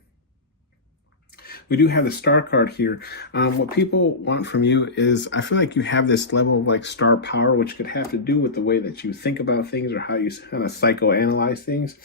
We do have the star card here. What people want from you is, I feel like you have this level of like star power, which could have to do with the way that you think about things or how you kind of psychoanalyze things.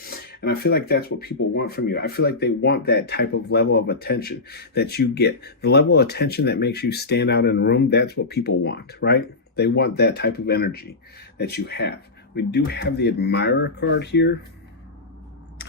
And I feel like that's what people want from you. I feel like they want that type of level of attention that you get. The level of attention that makes you stand out in a room, that's what people want, right? They want that type of energy that you have. We do have the admirer card here.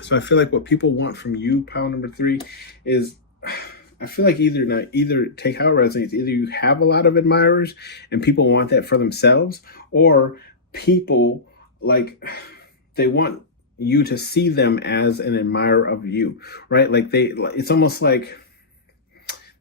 So I feel like what people want from you, pile number 3, is, I feel like either take how it resonates. Either you have a lot of admirers and people want that for themselves, or people like they want you to see them as an admirer of you, right? Like it's almost like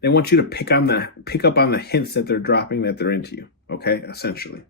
they want you to pick up on the hints that they're dropping that they're into you. Okay, essentially.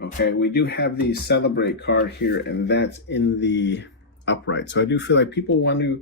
Okay, we do have the celebrate card here, and that's in the upright. So I do feel like people want to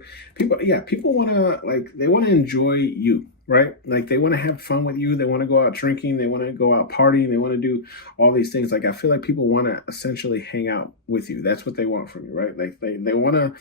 enjoy you, right? Like they want to have fun with you. They want to go out drinking. They want to go out partying. They want to do all these things. Like I feel like people want to essentially hang out with you. That's what they want from you, right? Like they want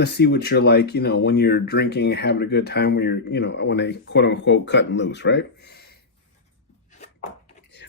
to see what you're like, you know, when you're drinking and having a good time, when you're, you know, when they quote unquote cutting loose, right?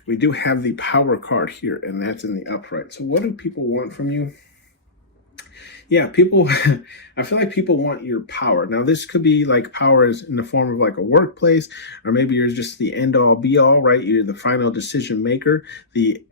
We do have the power card here, and that's in the upright. So what do people want from you? Yeah, I feel like people want your power. Now, this could be like power is in the form of like a workplace, or maybe you're just the end all be all, right? You're the final decision maker.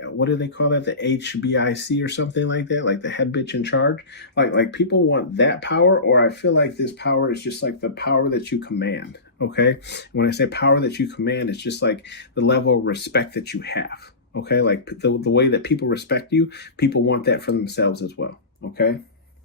What do they call that? The HBIC or something like that, like the head bitch in charge. Like people want that power, or I feel like this power is just like the power that you command, okay? When I say power that you command, it's just like the level of respect that you have, okay? Like the way that people respect you, people want that for themselves as well, okay?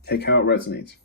Take how it resonates.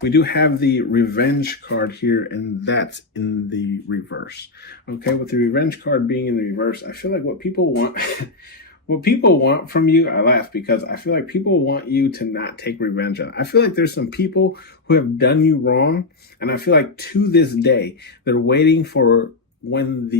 We do have the revenge card here, and that's in the reverse. Okay, with the revenge card being in the reverse, I feel like what people want, what people want from you, I laugh because I feel like people want you to not take revenge on. I feel like there's some people who have done you wrong, and I feel like to this day, they're waiting for when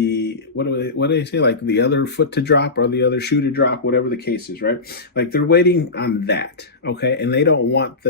what do they say, like the other foot to drop or the other shoe to drop, whatever the case is, right? Like they're waiting on that, okay? And they don't want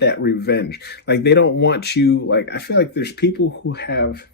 that revenge. Like they don't want you, like I feel like there's people who have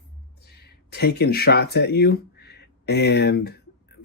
taken shots at you and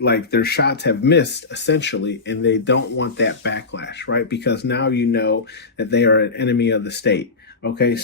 like their shots have missed essentially, and they don't want that backlash, right? Because now you know that they are an enemy of the state. Okay,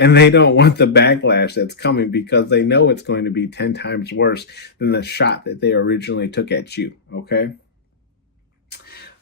and they don't want the backlash that's coming because they know it's going to be 10 times worse than the shot that they originally took at you. Okay,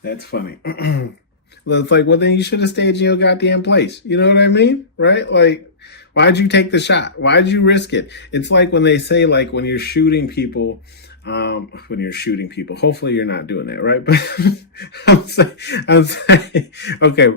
that's funny. It's like, well, then you should have stayed in your goddamn place. You know what I mean? Right? Like, why'd you take the shot? Why'd you risk it? It's like when they say, like, when you're shooting people, hopefully you're not doing that, right? But I'm saying, okay,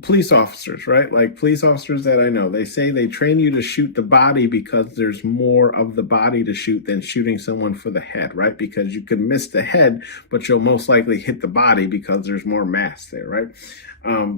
police officers, right? Like police officers that I know, they say they train you to shoot the body because there's more of the body to shoot than shooting someone for the head, right? Because you can miss the head, but you'll most likely hit the body because there's more mass there, right?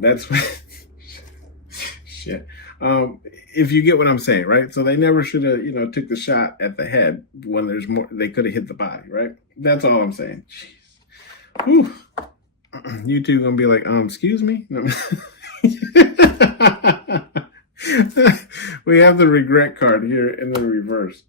That's what, shit. If you get what I'm saying, right? So they never should have, took the shot at the head when there's more, they could have hit the body, right? That's all I'm saying. Jeez. Whew. You two gonna be like, excuse me? No. We have the regret card here in the reverse.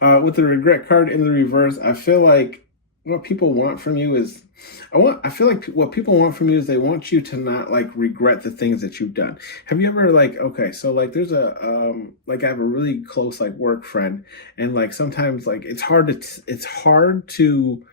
With the regret card in the reverse, I feel like what people want from you is I feel like what people want from you is they want you to not like regret the things that you've done. Have you ever like, okay, so like there's a like I have a really close like work friend, and like sometimes like it's hard to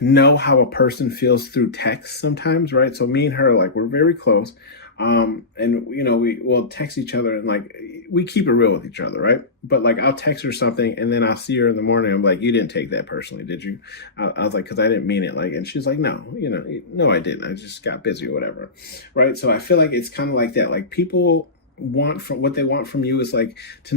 know how a person feels through text sometimes, right? So me and her, like, we're very close. And you know, we will text each other and like we keep it real with each other, right? But like I'll text her something and then I'll see her in the morning. I'm like, you didn't take that personally, did you? I was like, because I didn't mean it. Like, and she's like, no, you know, no, I didn't. I just got busy or whatever, right? So I feel like it's kind of like that. Like people want from what they want from you is like to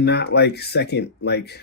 not like second like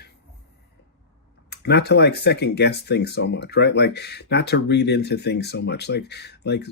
not to like second guess things so much, right? Like not to read into things so much. Like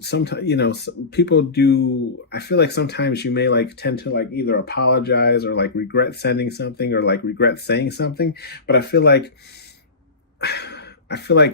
sometimes, you know, people do. I feel like sometimes you may like tend to like either apologize or like regret sending something or like regret saying something. But I feel like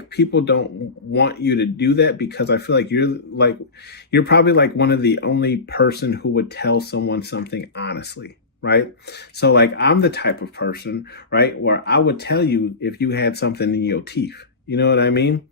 people don't want you to do that because I feel like you're probably like one of the only person who would tell someone something honestly, right? So like I'm the type of person, right, where I would tell you if you had something in your teeth. You know what I mean?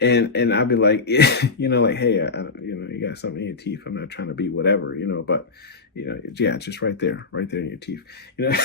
And I'd be like, you know, like, hey, you know, you got something in your teeth. I'm not trying to be whatever, you know, but you know, yeah, just right there in your teeth, you know.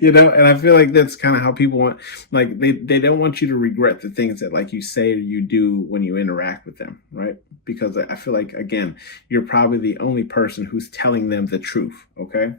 You know, and I feel like that's kind of how people want, like they don't want you to regret the things that like you say or you do when you interact with them, right? Because I feel like again, you're probably the only person who's telling them the truth, okay?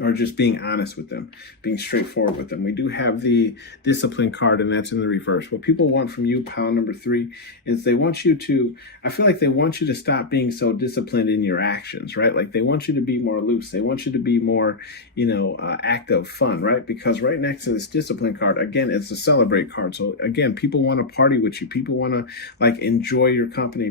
Or just being honest with them, being straightforward with them. We do have the discipline card, and that's in the reverse. What people want from you, pile number 3, is they want you to, I feel like they want you to stop being so disciplined in your actions, right? Like they want you to be more loose. They want you to be more, you know, active, fun, right? Because right next to this discipline card, again, it's a celebrate card. So again, people want to party with you. People want to like enjoy your company,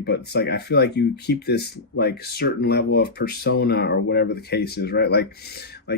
but it's like, I feel like you keep this like certain level of persona or whatever the case is, right? Like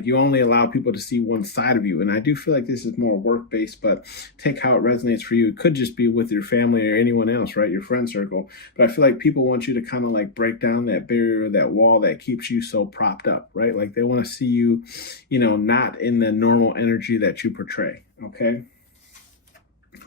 you only allow people to see one side of you. And I do feel like this is more work-based, but take how it resonates for you. It could just be with your family or anyone else, right? Your friend circle. But I feel like people want you to kind of like break down that barrier, that wall that keeps you so propped up, right? Like they want to see you, you know, not in the normal energy that you portray, okay?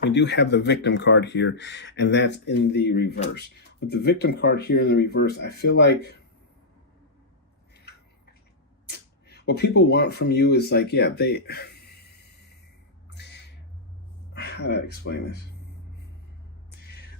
We do have the victim card here, and that's in the reverse. With the victim card here in the reverse, I feel like what people want from you is like, yeah, how do I explain this?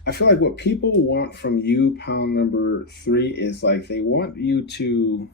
I feel like what people want from you, pound number 3, is like they want you to,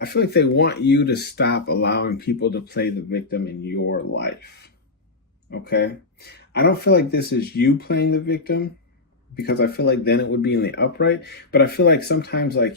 I feel like they want you to stop allowing people to play the victim in your life. Okay? I don't feel like this is you playing the victim because I feel like then it would be in the upright. But I feel like sometimes like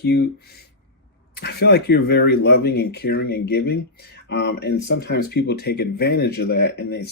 I feel like you're very loving and caring and giving, and sometimes people take advantage of that, and they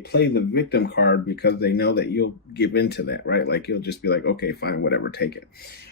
play the victim card because they know that you'll give into that, right? Like you'll just be like, okay, fine, whatever, take it,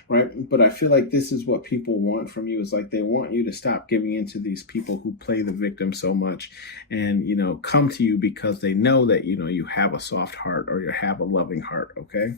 right? But I feel like this is what people want from you is like they want you to stop giving into these people who play the victim so much, and you know come to you because they know that you know you have a soft heart or you have a loving heart, okay?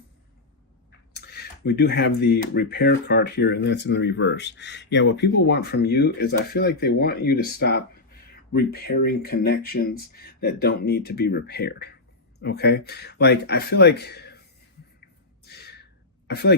We do have the repair card here, and that's in the reverse. Yeah, what people want from you is I feel like they want you to stop repairing connections that don't need to be repaired. Okay? Like I feel like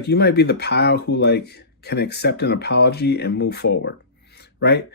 you might be the pile who like can accept an apology and move forward. Right?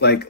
Like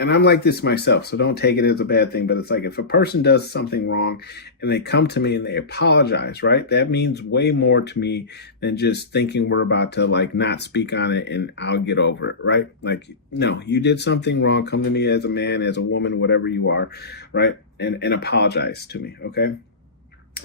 and I'm like this myself, so don't take it as a bad thing, but it's like if a person does something wrong and they come to me and they apologize, right? That means way more to me than just thinking we're about to like not speak on it and I'll get over it, right? Like, no, you did something wrong. Come to me as a man, as a woman, whatever you are, right? And apologize to me, okay?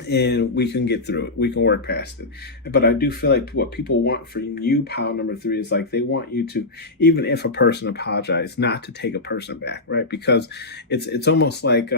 And we can get through it. We can work past it. But I do feel like what people want from you, pile number 3, is like they want you to, even if a person apologizes, not to take a person back, right? Because it's almost like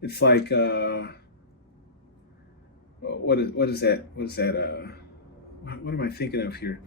it's like what is that? What am I thinking of here?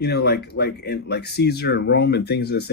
like Caesar and Rome and things of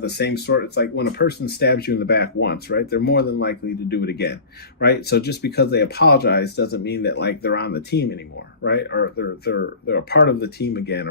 the same sort. It's like when a person stabs you in the back once, right? They're more than likely to do it again, right? So just because they apologize doesn't mean that like they're on the team anymore, right? Or they're a part of the team again,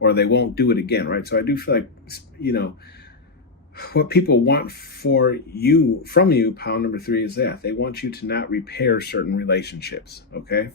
or they won't do it again, right? So I do feel like what people want from you, pound number 3, is that they want you to not repair certain relationships. Okay.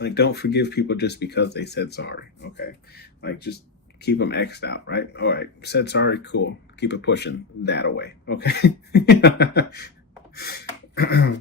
Like, don't forgive people just because they said sorry. Okay. Like, just keep them X'd out, right? All right. Said sorry. Cool. Keep it pushing that away. Okay.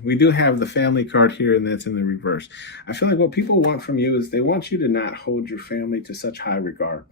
We do have the family card here, and that's in the reverse. I feel like what people want from you is they want you to not hold your family to such high regard.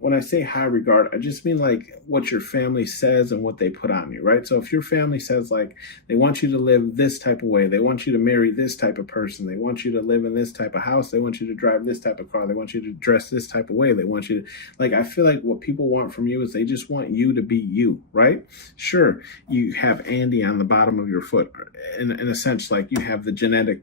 When I say high regard, I just mean like what your family says and what they put on you, right? So if your family says like they want you to live this type of way, they want you to marry this type of person, they want you to live in this type of house, they want you to drive this type of car, they want you to dress this type of way, they want you to, like, I feel like what people want from you is they just want you to be you, right? Sure, you have Andy on the bottom of your foot. In a sense, like you have the genetic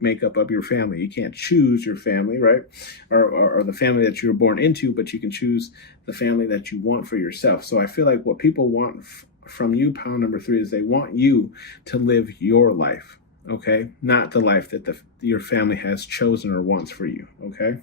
makeup of your family. You can't choose your family, right? Or the family that you were born into, but you can choose the family that you want for yourself. So I feel like what people want from you, pound number 3, is they want you to live your life, okay? Not the life that your family has chosen or wants for you, okay?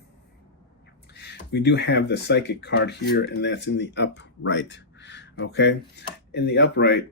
We do have the psychic card here, and that's in the upright, okay? In the upright,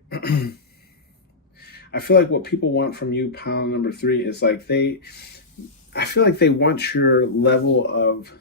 I feel like what people want from you, pound number 3, is like I feel like they want your level of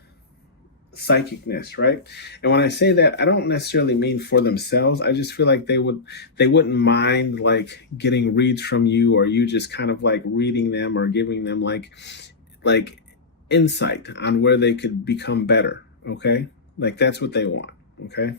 psychicness, right? And when I say that, I don't necessarily mean for themselves. I just feel like they wouldn't mind like getting reads from you, or you just kind of like reading them or giving them like insight on where they could become better, okay? Like that's what they want, okay?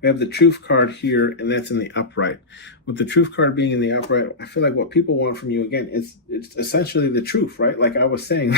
We have the truth card here, and that's in the upright. With the truth card being in the upright, I feel like what people want from you, again, it's essentially the truth, right? Like I was saying,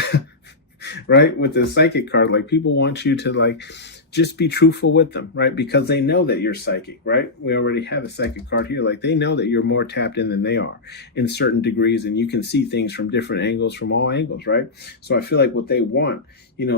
right? With the psychic card, like people want you to like just be truthful with them, right? Because they know that you're psychic, right? We already have a psychic card here. Like they know that you're more tapped in than they are in certain degrees, and you can see things from different angles, from all angles, right? So I feel like what they want,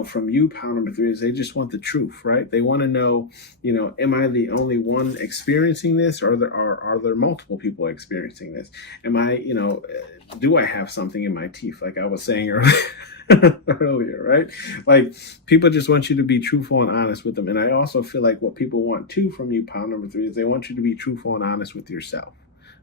from you, pound number 3, is they just want the truth, right? They want to know, am I the only one experiencing this, or are there multiple people experiencing this? Am I, do I have something in my teeth, like I was saying earlier, right? Like people just want you to be truthful and honest with them. And I also feel like what people want too from you, pound number 3, is they want you to be truthful and honest with yourself.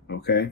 Okay.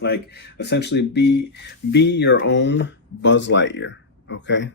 Like essentially be your own Buzz Lightyear. Okay.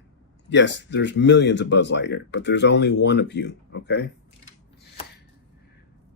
Yes, there's millions of Buzz Lightyear, but there's only one of you. Okay.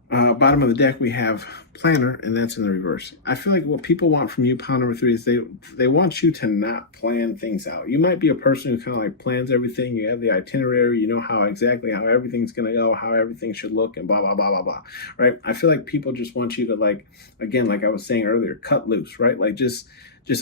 Bottom of the deck, we have planner, and that's in the reverse. I feel like what people want from you, pound number 3, is they want you to not plan things out. You might be a person who kind of like plans everything. You have the itinerary, you know how everything's going to go, how everything should look, and blah, blah, blah, blah, blah, right? I feel like people just want you to, like, again, like I was saying earlier, cut loose, right? Like just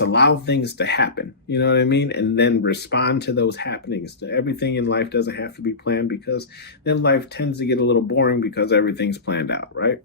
allow things to happen, you know what I mean? And then respond to those happenings. Everything in life doesn't have to be planned, because then life tends to get a little boring because everything's planned out, right?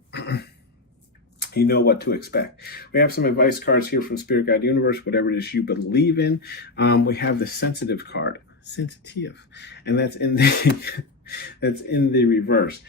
You know what to expect. We have some advice cards here from Spirit Guide Universe, whatever it is you believe in. We have the sensitive card, sensitive, and that's in the reverse.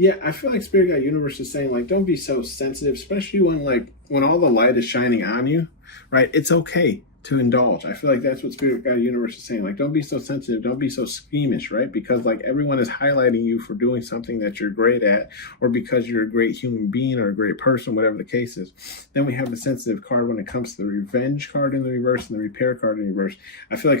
Yeah, I feel like Spirit Guide Universe is saying, like, don't be so sensitive, especially when all the light is shining on you, right? It's okay to indulge. I feel like that's what Spirit Guide Universe is saying. Like, don't be so sensitive, don't be so squeamish, right? Because like everyone is highlighting you for doing something that you're great at, or because you're a great human being or a great person, whatever the case is. Then we have the sensitive card when it comes to the revenge card in the reverse and the repair card in the reverse. I feel like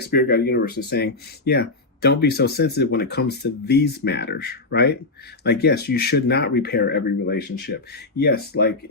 Spirit Guide Universe is saying, yeah, don't be so sensitive when it comes to these matters, right? Like, yes, you should not repair every relationship. Yes, like,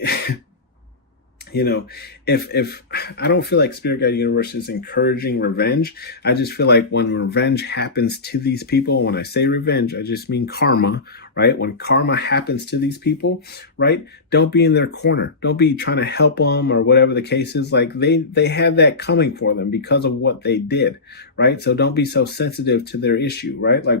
if I don't feel like Spirit Guide Universe is encouraging revenge. I just feel like when revenge happens to these people, when I say revenge, I just mean karma, right? When karma happens to these people, right? Don't be in their corner. Don't be trying to help them or whatever the case is. Like they have that coming for them because of what they did, right? So don't be so sensitive to their issue, right? Like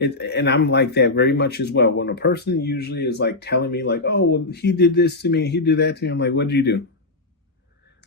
and I'm like that very much as well. When a person usually is like telling me like, oh, well, he did this to me, he did that to me. I'm like, what did you do?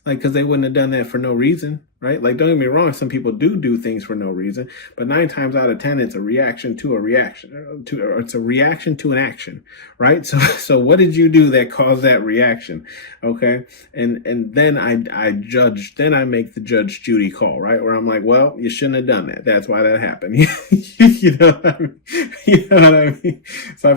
Like, because they wouldn't have done that for no reason, right? Like, don't get me wrong, some people do things for no reason, but 9 times out of 10, it's a reaction to a reaction, or it's a reaction to an action, right? So what did you do that caused that reaction? Okay, and then I judge, then I make the Judge Judy call, right? Where I'm like, well, you shouldn't have done that. That's why that happened. You know what I mean? You know what I mean? So I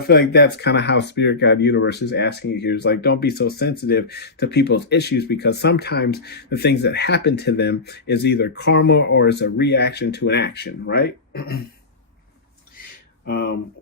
feel like that's kind of how Spirit Guide Universe is asking you here. It's like, don't be so sensitive to people's issues, because sometimes the things that happen to them is either karma or is a reaction to an action, right?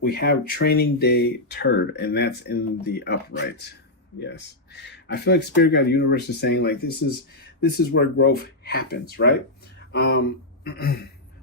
We have Training Day Turd, and that's in the upright. Yes. I feel like Spirit Guide Universe is saying, like, this is where growth happens, right?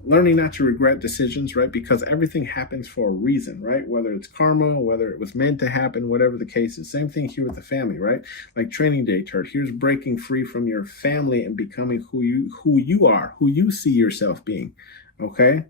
Learning not to regret decisions, right? Because everything happens for a reason, right? Whether it's karma, whether it was meant to happen, whatever the case is. Same thing here with the family, right? Like Training Day Turd. Here's breaking free from your family and becoming who you are, who you see yourself being. Okay?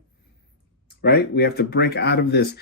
Right? We have to break out of this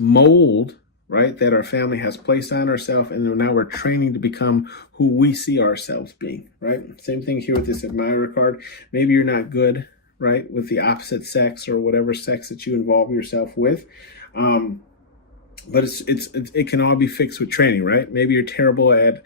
mold, right, that our family has placed on ourselves, and now we're training to become who we see ourselves being, right? Same thing here with this admirer card. Maybe you're not good, right, with the opposite sex or whatever sex that you involve yourself with. But it can all be fixed with training, right? Maybe you're terrible at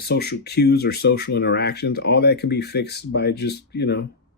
social cues or social interactions. All that can be fixed by just,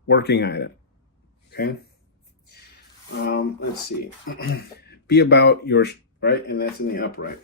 working at it. Okay. Let's see. Be about yours, right? And that's in the upright.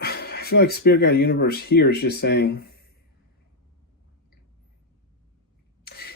I feel like Spirit Guide Universe here is just saying,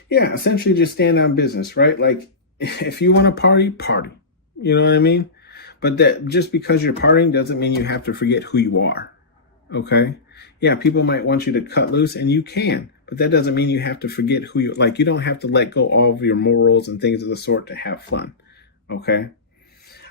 yeah, essentially just stand on business, right? Like, if you want to party, party. You know what I mean? But that just because you're partying doesn't mean you have to forget who you are. Okay? Yeah, people might want you to cut loose, and you can. But that doesn't mean you have to forget who you, like, you don't have to let go all of your morals and things of the sort to have fun. Okay?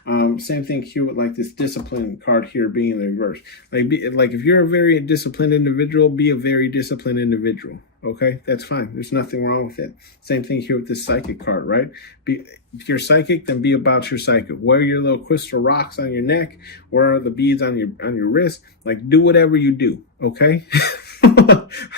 Same thing here with like this discipline card here being in the reverse. Like if you're a very disciplined individual, be a very disciplined individual. Okay, that's fine. There's nothing wrong with it. Same thing here with this psychic card, right? If you're psychic, then be about your psychic. Wear your little crystal rocks on your neck. Wear the beads on your wrist. Like, do whatever you do. Okay.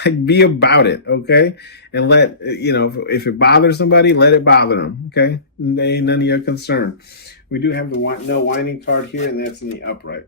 Like, be about it, okay? And let, if it bothers somebody, let it bother them, okay? They ain't none of your concern. We do have the no whining card here, and that's in the upright.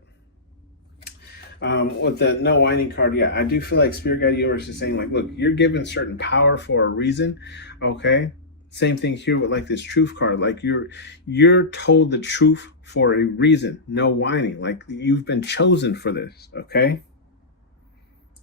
With the no whining card, yeah, I do feel like Spirit Guide Universe is saying, like, look, you're given certain power for a reason, okay? Same thing here with like this truth card. Like you're told the truth for a reason. No whining. Like, you've been chosen for this, okay?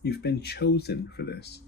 You've been chosen for this.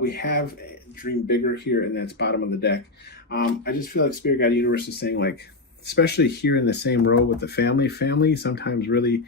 We have Dream Bigger here, and that's bottom of the deck. I just feel like Spirit Guide Universe is saying, like, especially here in the same row with the family sometimes really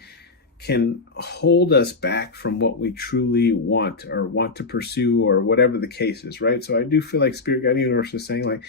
can hold us back from what we truly want or want to pursue or whatever the case is, right? So I do feel like Spirit Guide Universe is saying, like,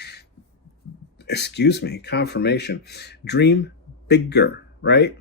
confirmation. Dream bigger, right?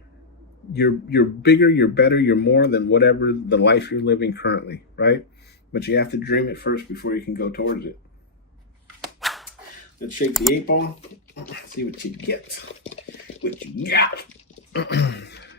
You're bigger, you're better, you're more than whatever the life you're living currently, right? But you have to dream it first before you can go towards it. Let's shake the 8-ball. See what you get. What you got.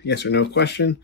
Yes or no question.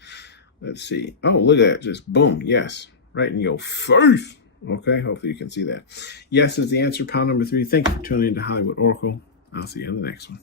Let's see. Oh, look at that. Just boom. Yes. Right in your face. Okay. Hopefully you can see that. Yes is the answer. Pile number 3. Thank you for tuning into Hollywood Oracle. I'll see you on the next one.